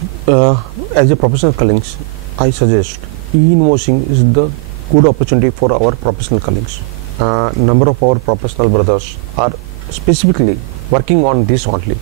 as a professional colleagues, I suggest e-invoicing is the good opportunity for our professional colleagues. Number of our professional brothers are specifically working on this only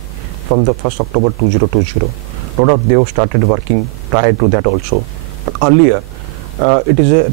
from the 1st October 2020. No doubt they have started working prior to that also, but earlier it is a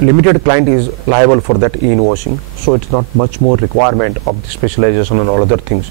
limited client is liable for that e-invoicing, so it's not much more requirement of the specialization and all other things.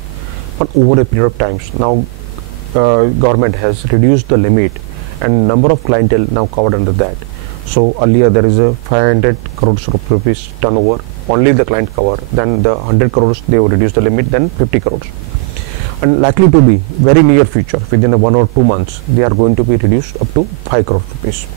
But over a period of times, now government has reduced the limit and number of clientele now covered under that. So earlier there is a 500 crores rupees turnover, only the client cover. Then the 100 crores they will reduce the limit, then 50 crores. And likely to be very near future, within 1 or 2 months, they are going to be reduced up to 5 crores rupees.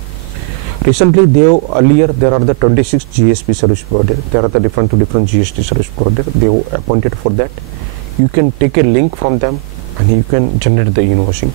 Recently, earlier there are the 26 GSP service providers. There are the different GST service providers. They were appointed for that. You can take a link from them and you can generate the e-invoicing.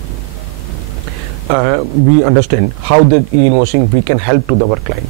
We understand how the e-invoicing we can help to our client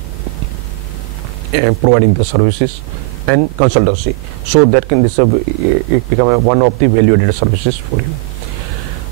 providing the services and consultancy, so that can it become one of the value-added services for you.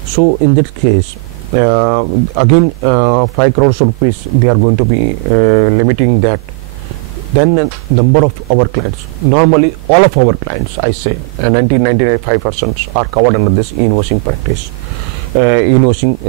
So in that case, again 5 crores rupees they are going to be limiting that. Then number of our clients, normally all of our clients, I say 99.5% are covered under this e-invoicing practice, e-invoicing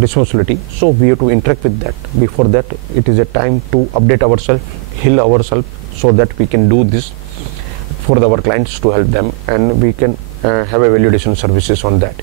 responsibility. So we have to interact with that. Before that, it is a time to update ourselves, heal ourselves, so that we can do this for our clients to help them, and we can have a validation services on that.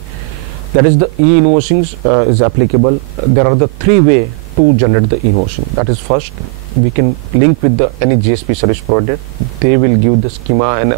That is the e-invoicing is applicable. There are the 3 ways to generate the e-invoicing. That is, first, we can link with any GSP service provider. They will give the schema and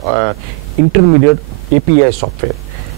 intermediate API software,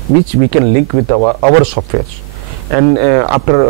which we can link with our softwares. And after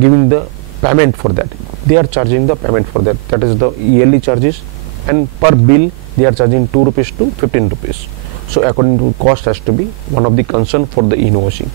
giving the payment for that, they are charging the payment for that. That is the yearly charges, and per bill they are charging 2 rupees to 15 rupees. So according to cost has to be one of the concern for the e-invoicing.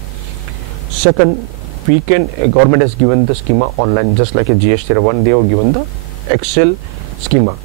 Second, we can government has given the schema online, just like a GST one. They have given the Excel schema,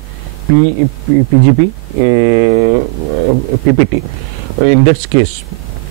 PGP, PPT. In that case,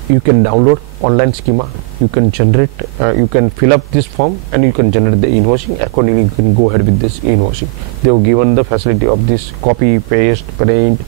you can download online schema, you can generate, you can fill up this form, and you can generate the invoicing. Accordingly, you can go ahead with this invoicing. They have given the facility of this copy, paste, print,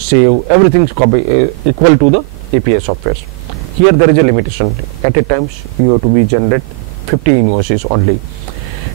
save, everything is equal to the API softwares. Here there is a limitation. At a time you have to be generate 50 invoices only.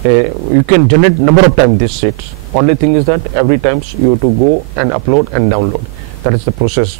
You can generate number of times this sheets. Only thing is that every time you have to go and upload and download. That is the process,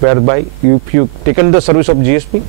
whereby if you taken the service of GSP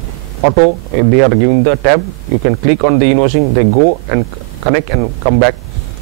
auto, they are giving the tab, you can click on the invoicing, they go and connect and come back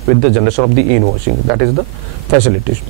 with the generation of the invoicing. That is the facilities.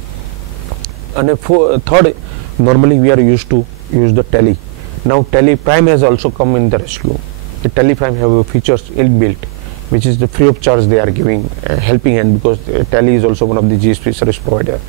And third, normally we are used to use the Tally. Now Tally Prime has also come in the rescue. The Tally Prime have features inbuilt, which is the free of charge they are giving, helping hand, because Tally is also one of the GSP service provider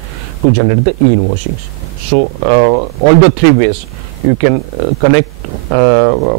to generate the e-invoicings. So all the 3 ways you can connect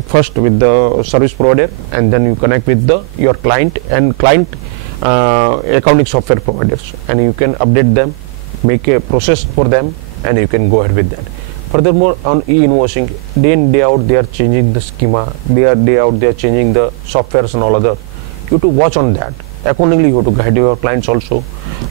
first with the service provider, and then you connect with your client and client accounting software providers, and you can update them, make a process for them, and you can go ahead with that. Furthermore, on e-invoicing, day in day out they are changing the schema, day out they are changing the softwares and all other. You have to watch on that. Accordingly, you have to guide your clients also.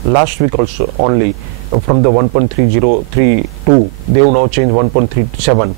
Last week also only, from the 1.3032, they have now changed 1.37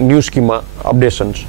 new schema updations.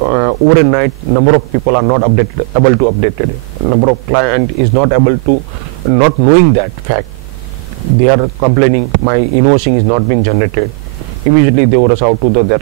Over a night, number of people are not able to update it. Number of client is not able to, not knowing that fact. They are complaining, my invoicing is not being generated. Immediately they rush out to their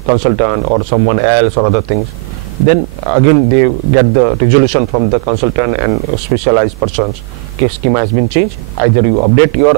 consultant or someone else or other things. Then again they get the resolution from the consultant and specialized persons. Okay, schema has been changed. Either you update your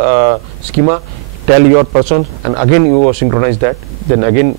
schema, tell your persons, and again you synchronize that. Then again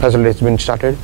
facility has been started.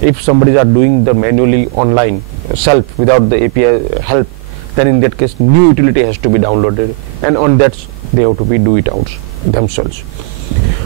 If somebody are doing the manually online self without the API help, then in that case new utility has to be downloaded, and on that they have to be do it out themselves.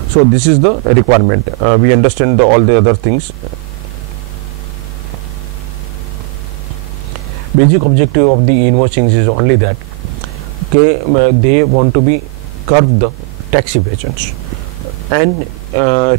So this is the requirement. We understand all the other things. Basic objective of the invoicing is only that, okay, they want to be curb the tax evasions and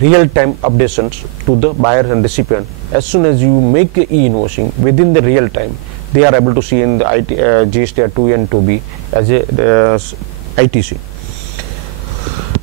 real-time updations to the buyer and recipient. As soon as you make the e-invoicing within the real time, they are able to see in the GST 2 and 2B as a ITC.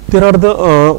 There are the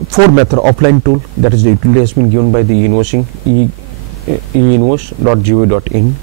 4 method offline tool, that is the utility has been given by the e-invoicing, e-invoice.gov.in.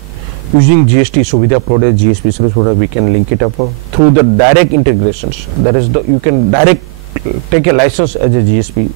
Using GST Suvidha product, GSP service product, we can link it up through the direct integrations. That is, you can direct take a license as a GSP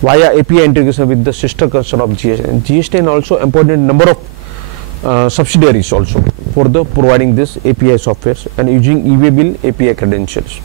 via API integration with the sister concern of GST. And GST and also important number of subsidiaries also for the providing this API softwares and using e-way bill API credentials.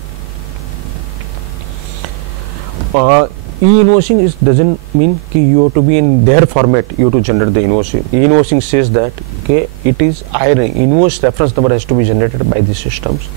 E-invoicing is doesn't mean कि you have to be in their format you have to generate the invoicing. E-invoicing says that okay, it is invoice reference number has to be generated by the systems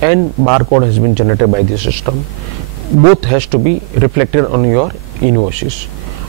and barcode has been generated by the system. Both has to be reflected on your invoices,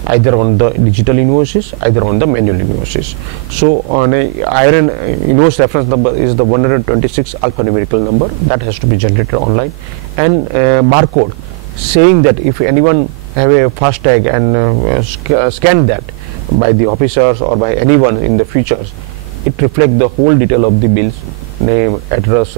either on the digital invoices, either on the manual invoices. So on a iron invoice reference number is the 126 alphanumerical number that has to be generated online, and barcode saying that if anyone have a FASTag and scan that by the officers or by anyone in the futures, it reflects the whole detail of the bills, name, address,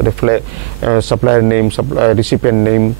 supplier name, recipient name,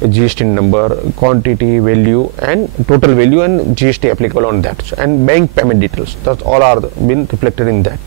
GST number, quantity, value and total value and GST applicable on that, and bank payment details. That all are been reflected in that.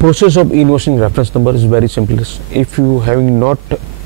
Process of invoicing reference number is very simple. If you having not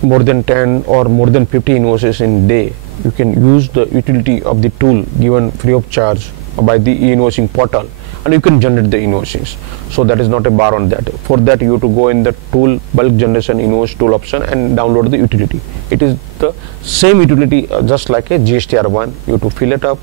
more than 10 or more than 50 invoices in day, you can use the utility of the tool given free of charge by the e-invoicing portal, and you can generate the invoices. So that is not a bar on that. For that you have to go in the tool bulk generation invoice tool option and download the utility. It is the same utility just like a GSTR1. You have to fill it up,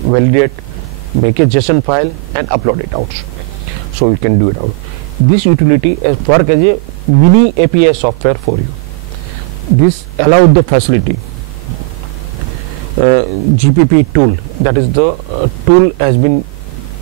validate, make a JSON file and upload it out. So you can do it out. This utility work as a mini API software for you. This allows the facility. GPP tool, that is the tool has been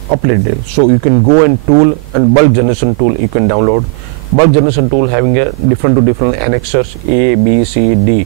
uploaded, so you can go and tool and bulk generation tool you can download. Bulk generation tool having a different annexers A, B, C, D,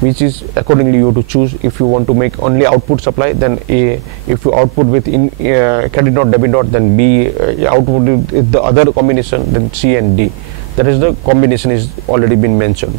which is accordingly you have to choose. If you want to make only output supply, then A. If you output with credit note, debit note, then B. Output with the other combination, then C and D. That is the combination is already been mentioned.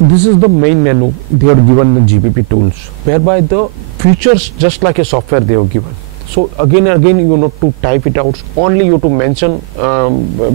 This is the main menu they have given the GPP tools, whereby the features just like a software they have given. So again and again you have to type it out. Only you have to mention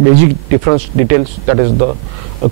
basic difference details, that is the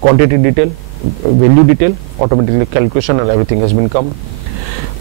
quantity detail, value detail, automatically calculation and everything has been come.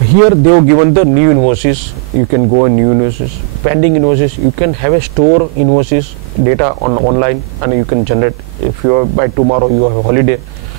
Here they have given the new invoices. You can go in new invoices, pending invoices. You can have a store invoices data on online and you can generate. If you are by tomorrow you have a holiday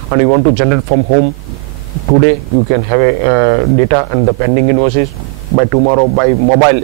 and you want to generate from home today, you can have a data and the pending invoices. By tomorrow by mobile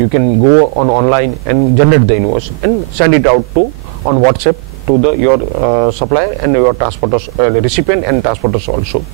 you can go on online and generate the invoice and send it out to on WhatsApp to the your supplier and your transporters, recipient and transporters also.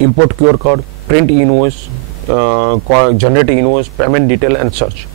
Import QR code, print invoice, generate invoice, payment detail and search.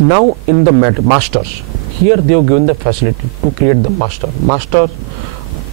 Now in the masters, here they have given the facility to create the master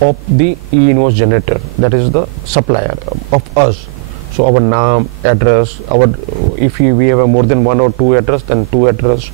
of the e-invoice generator, that is the supplier of us. So our name, address, our if we have a more than one or two address, then two address.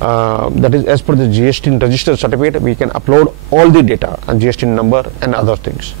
That is as per the GST registered certificate, we can upload all the data and GST number and other things.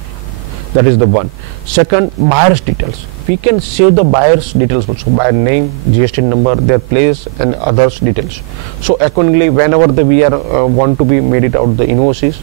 That is the one. Second, buyer's details. We can save the buyer's details also, buyer name, GST number, their place and others details. So accordingly, whenever we are want to be made it out the invoices,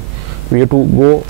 we have to go,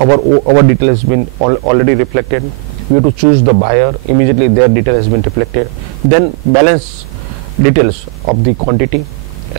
our detail has been already reflected. We have to choose the buyer, immediately their detail has been reflected. Then balance details of the quantity,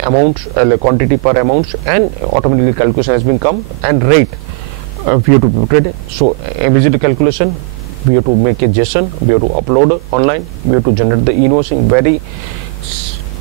amounts, quantity per amounts, and automatically calculation has been come, and rate we have to put it. So immediate calculation, we have to make a JSON, we have to upload online, we have to generate the invoicing very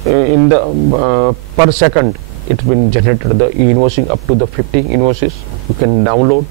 in the per second. It's been generated the e-invoicing up to the 50 invoices. You can download,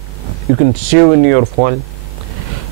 you can save in your file,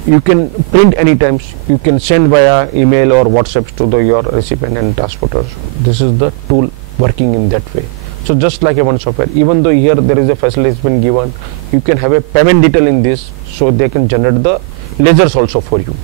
you can print anytime, you can send via email or WhatsApp to your recipient and transporters. This is the tool working in that way. So just like a one software, even though here there is a facility has been given, you can have a payment detail in this, so they can generate the ledgers also for you.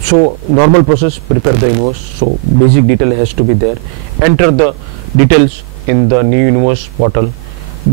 So normal process, prepare the invoice. So basic detail has to be there. Enter the details in the new invoice portal.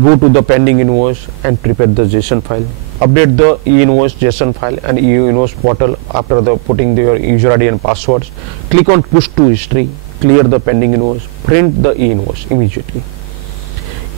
Go to the pending invoice and prepare the JSON file. Update the e-invoice JSON file and e-invoice portal after the putting your user ID and passwords. Click on push to history. Clear the pending invoice. Print the e-invoice immediately.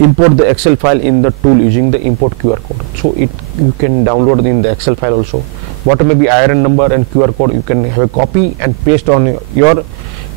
import the Excel file in the tool using the import QR code. So you can download in the Excel file also. What may be IRN number and QR code, you can have a copy and paste on your,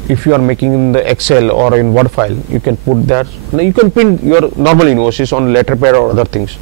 if you are making in the Excel or in Word file, you can put that. Now you can print your normal invoices on letterpad or other things.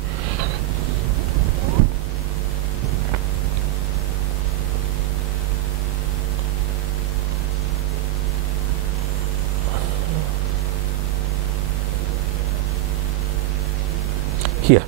Here.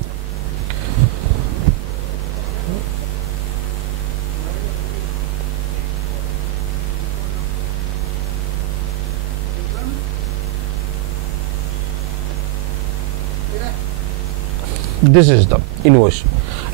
This is the invoice.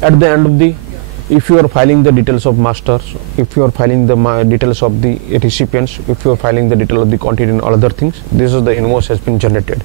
At the end of the, if you are filing the details of masters, if you are filing the details of the recipients, if you are filing the detail of the quantity and all other things, this is the invoice has been generated.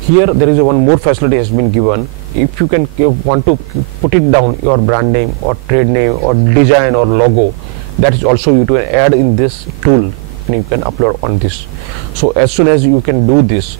Here there is one more facility has been given. If you can want to put it down your brand name or trade name or design or logo, that is also you to add in this tool and you can upload on this. So as soon as you can do this,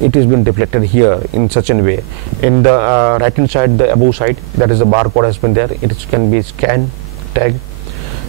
it has been reflected here in such a way. In the right hand side, the above side, that is the barcode has been there. It can be scan tag.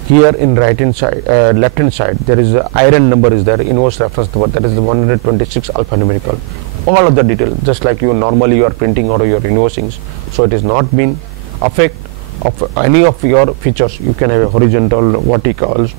Here in right hand side, left hand side, there is a IRN number is there, invoice reference number, that is the 126 alphanumerical. All of the detail, just like you normally you are printing or your invoicing. So it is not been affect of any of your features. You can have a horizontal, verticals,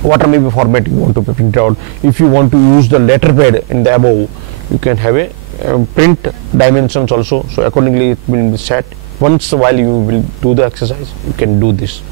whatever maybe format you want to print out. If you want to use the letterpad in the above, you can have a print dimensions also. So accordingly it will be set. Once while you will do the exercise, you can do this.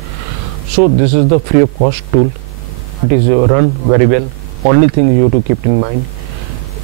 So this is the free of cost tool. It is run very well. Only thing you have to keep in mind,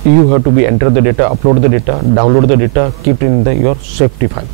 you have to be enter the data, upload the data, download the data, keep it in your safety file.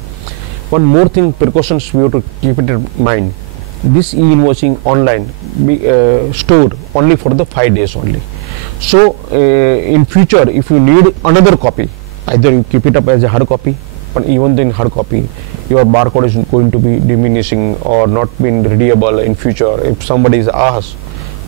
One more thing, precautions we have to keep it in mind. This e-invoicing online be stored only for the 5 days only. So in future, if you need another copy, either you keep it up as a hard copy, but even in hard copy, your barcode is going to be diminishing or not being readable in future if somebody is asked.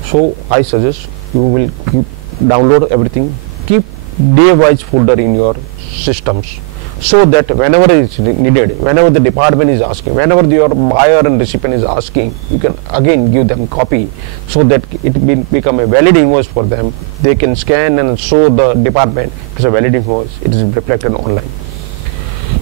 So I suggest you will keep download everything, keep day-wise folder in your systems, so that whenever it is needed, whenever the department is asking, whenever your buyer and recipient is asking, you can again give them copy, so that it will become a valid invoice for them. They can scan and show the department it's a valid invoice, it is reflected online.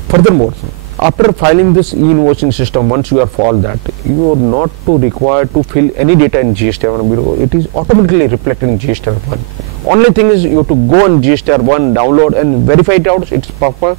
Furthermore, after filing this e-invoicing system, once you are filed that, you are not to required to fill any data in GST bureau. It is automatically reflected in GST1. Only thing is you have to go on GST1, download and verify it out. It's proper.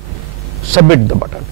Submit the button.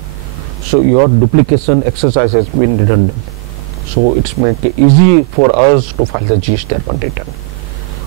So your duplication exercise has been redundant. So it's make it easy for us to file the GST1 return.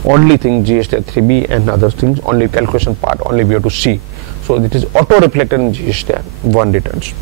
Only thing GST3B and other things, only calculation part, only we have to see. So it is auto reflected in GST1 returns.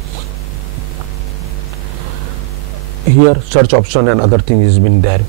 Here search option and other things has been there.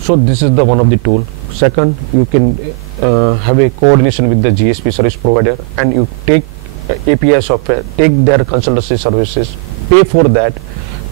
So this is the one of the tool. Second, you can have a coordination with the GSP service provider, and you take API software, take their consultancy services, pay for that,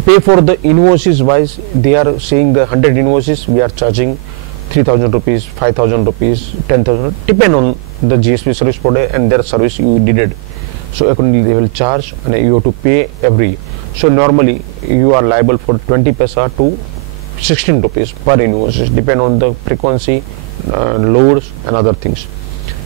pay for the invoices wise. They are saying the 100 invoices, we are charging 3,000 rupees, 5,000 rupees, 10,000, depend on the GSP service provider and their service you needed. So accordingly they will charge and you have to pay every. So normally you are liable for 20 paisa to 16 rupees per invoices, depend on the frequency, loads and other things.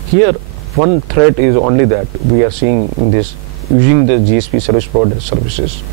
Here one threat is only that we are seeing in this, using the GSP service provider services.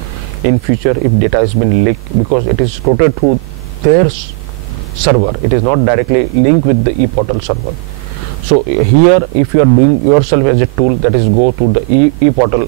In future, if data has been leaked, because it is routed through their server, it is not directly linked with the e-portal server. So here, if you are doing yourself as a tool, that is go to the e-portal,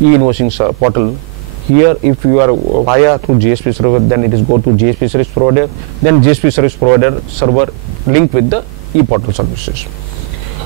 e-invoicing portal. Here, if you are via through GSP server, then it is go to GSP service provider, then GSP service provider server link with the e-portal services.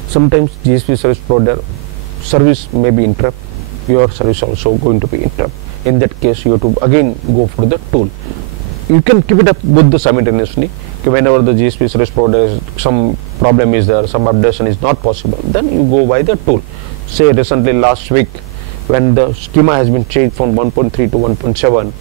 Sometimes GSP service provider service may be interrupt, your service also going to be interrupt. In that case, you have to again go for the tool. You can keep it up both the simultaneously. Whenever the GSP service provider some problem is there, some updation is not possible, then you go by the tool. Say recently last week, when the schema has been changed from 1.3 to 1.7,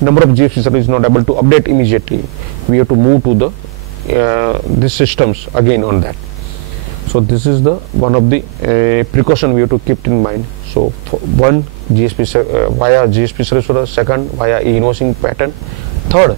number of GSP service is not able to update immediately. We have to move to the these systems again on that. So this is the one of the precaution we have to keep in mind. So one, via GST Series Return, second via e-invoicing pattern, third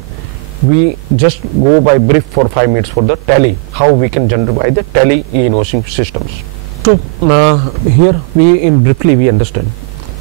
we just go by brief for 5 minutes for the tally, how we can generate by the tally e-invoicing systems. So here briefly we understand.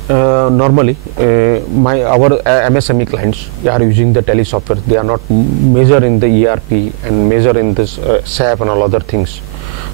Normally our MSME clients are using the tally software. They are not major in the ERP and major in this SAP and all other things.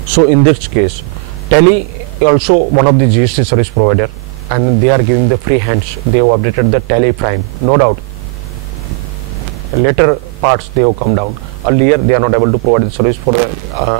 So in this case, tally also one of the GST service provider, and they are giving the free hands. They have updated the tally prime, no doubt. Later parts they have come down. Earlier they are not able to provide the service for the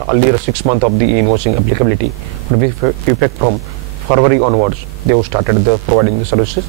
earlier 6 months of the e-invoicing applicability. But with effect from February onwards, they have started the providing the services,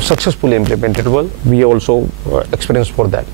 successfully implementable. We also experienced for that.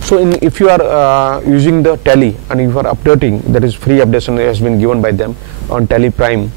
So if you are using the tally and if you are updating, that is free updation has been given by them on tally prime,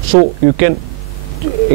so you can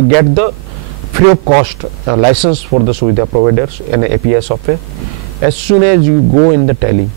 get the free of cost license for the Suvidha providers and API software. As soon as you go in the tally,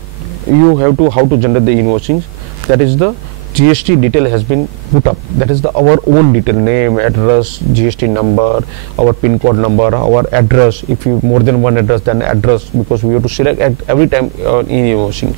you have to how to generate the invoicing. That is the GST detail has been put up. That is our own detail, name, address, GST number, our PIN code number, our address. If you more than one address, then address, because we have to select at every time in invoicing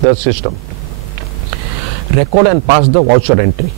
the system. Record and pass the voucher entry.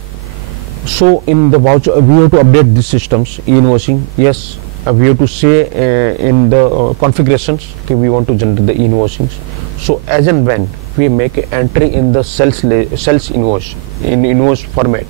So in the voucher, we have to update these systems, e-invoicing. Yes, we have to say in the configurations, okay, we want to generate the e-invoicings. So as and when we make an entry in the sales invoice in invoice format,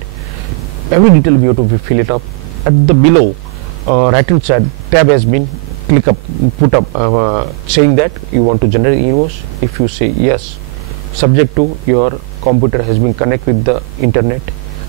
every detail we have to fill it up. At the below right hand side tab has been put up saying that you want to generate invoice. If you say yes, subject to your computer has been connected with the internet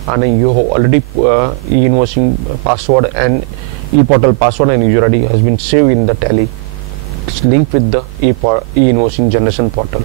and you have already e-invoicing password and e-portal password and user ID has been saved in the tally. It's linked with the e-invoicing generation portal.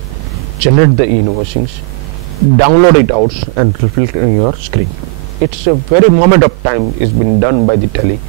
Generate the e-invoicings, download it out and refill it in your screen. It's a very moment of time is been done by the tally.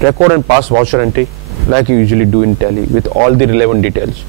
Record and pass voucher entry like you usually do in tally with all the relevant details.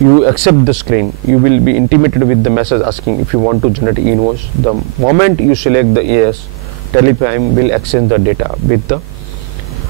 You accept the screen, you will be intimated with the message asking if you want to generate e-invoice. The moment you select the yes, tally prime will exchange the data with the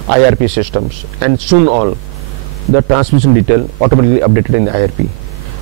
IRP systems, and soon all the transmission detail automatically updated in the IRP.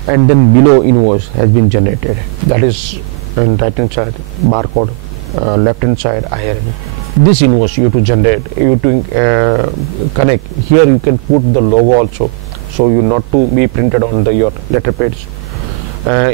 And then below invoice has been generated. That is on right hand side barcode, left hand side IRP. This invoice you have to generate, you have to connect. Here you can put the logo also, so you not to be printed on your letterpads.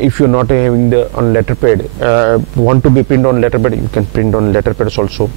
If you're not having the on letterpad, want to be printed on letterpad, you can print on letterpads also.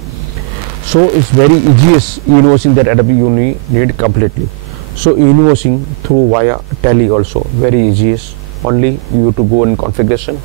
So it's very easiest invoicing that Adobe you need completely. So invoicing through via tally also very easiest. Only you have to go in configuration,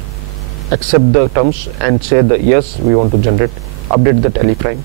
accept the terms and say the yes, we want to generate, update the tally prime,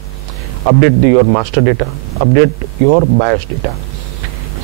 update your master data, update your BIOS data.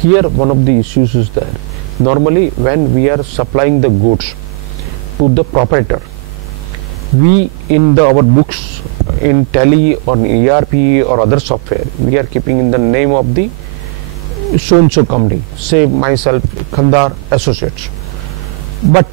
Here one of the issues is that normally when we are supplying the goods to the proprietor, we in our books in tally or ERP or other software, we are keeping in the name of the so and so company, say myself Khandar Associates. But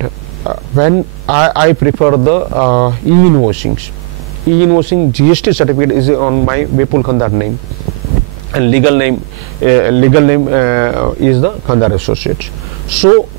when I prefer the e-invoicings, GST certificate is on my Vipul Khandar name, and legal name is the Khandar Associates. So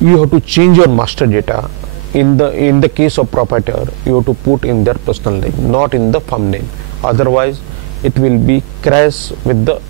you have to change your master data. In the case of proprietor, you have to put in their personal name, not in the firm name. Otherwise it will be crash with the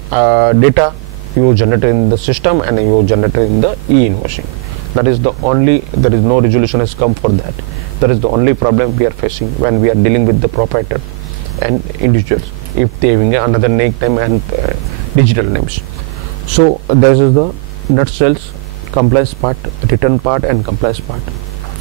data you generate in the system and you generate in the e-invoicing. That is the only, there is no resolution has come for that. That is the only problem we are facing when we are dealing with the proprietor and individuals, if they having another name and digital names. So this is the nutshells, compliance part, return part and compliance part.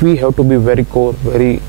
We have to be very core, very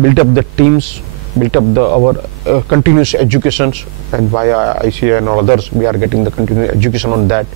build up the teams, built up our continuous educations, and via ICA and all others we are getting the continuous education on that.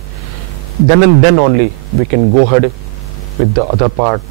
Then and then only we can go ahead with the other part,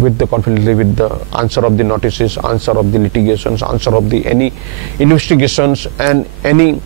with the confidently with the answer of the notices, answer of the litigations, answer of the any investigations and any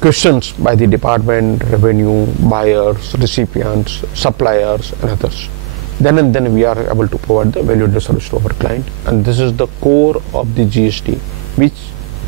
questions by the department, revenue, buyers, recipients, suppliers and others. Then and then we are able to provide the value-added service to our client, and this is the core of the GST which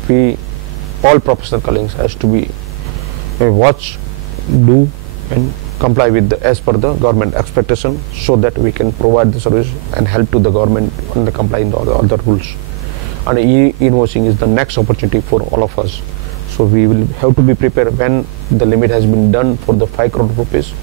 we all professional colleagues has to be watch, do and comply with as per the government expectation, so that we can provide the service and help to the government on the complying the other rules. And e-invoicing is the next opportunity for all of us. So we will have to be prepared when the limit has been done for the 5 crore rupees.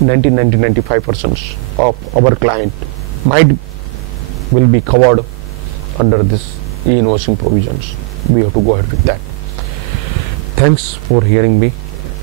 95% of our client will be covered under this e-invoicing provisions. We have to go ahead with that. Thanks for hearing me,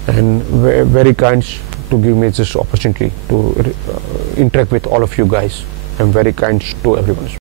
and very kind to give me this opportunity to interact with all of you guys. I'm very kind to everyone.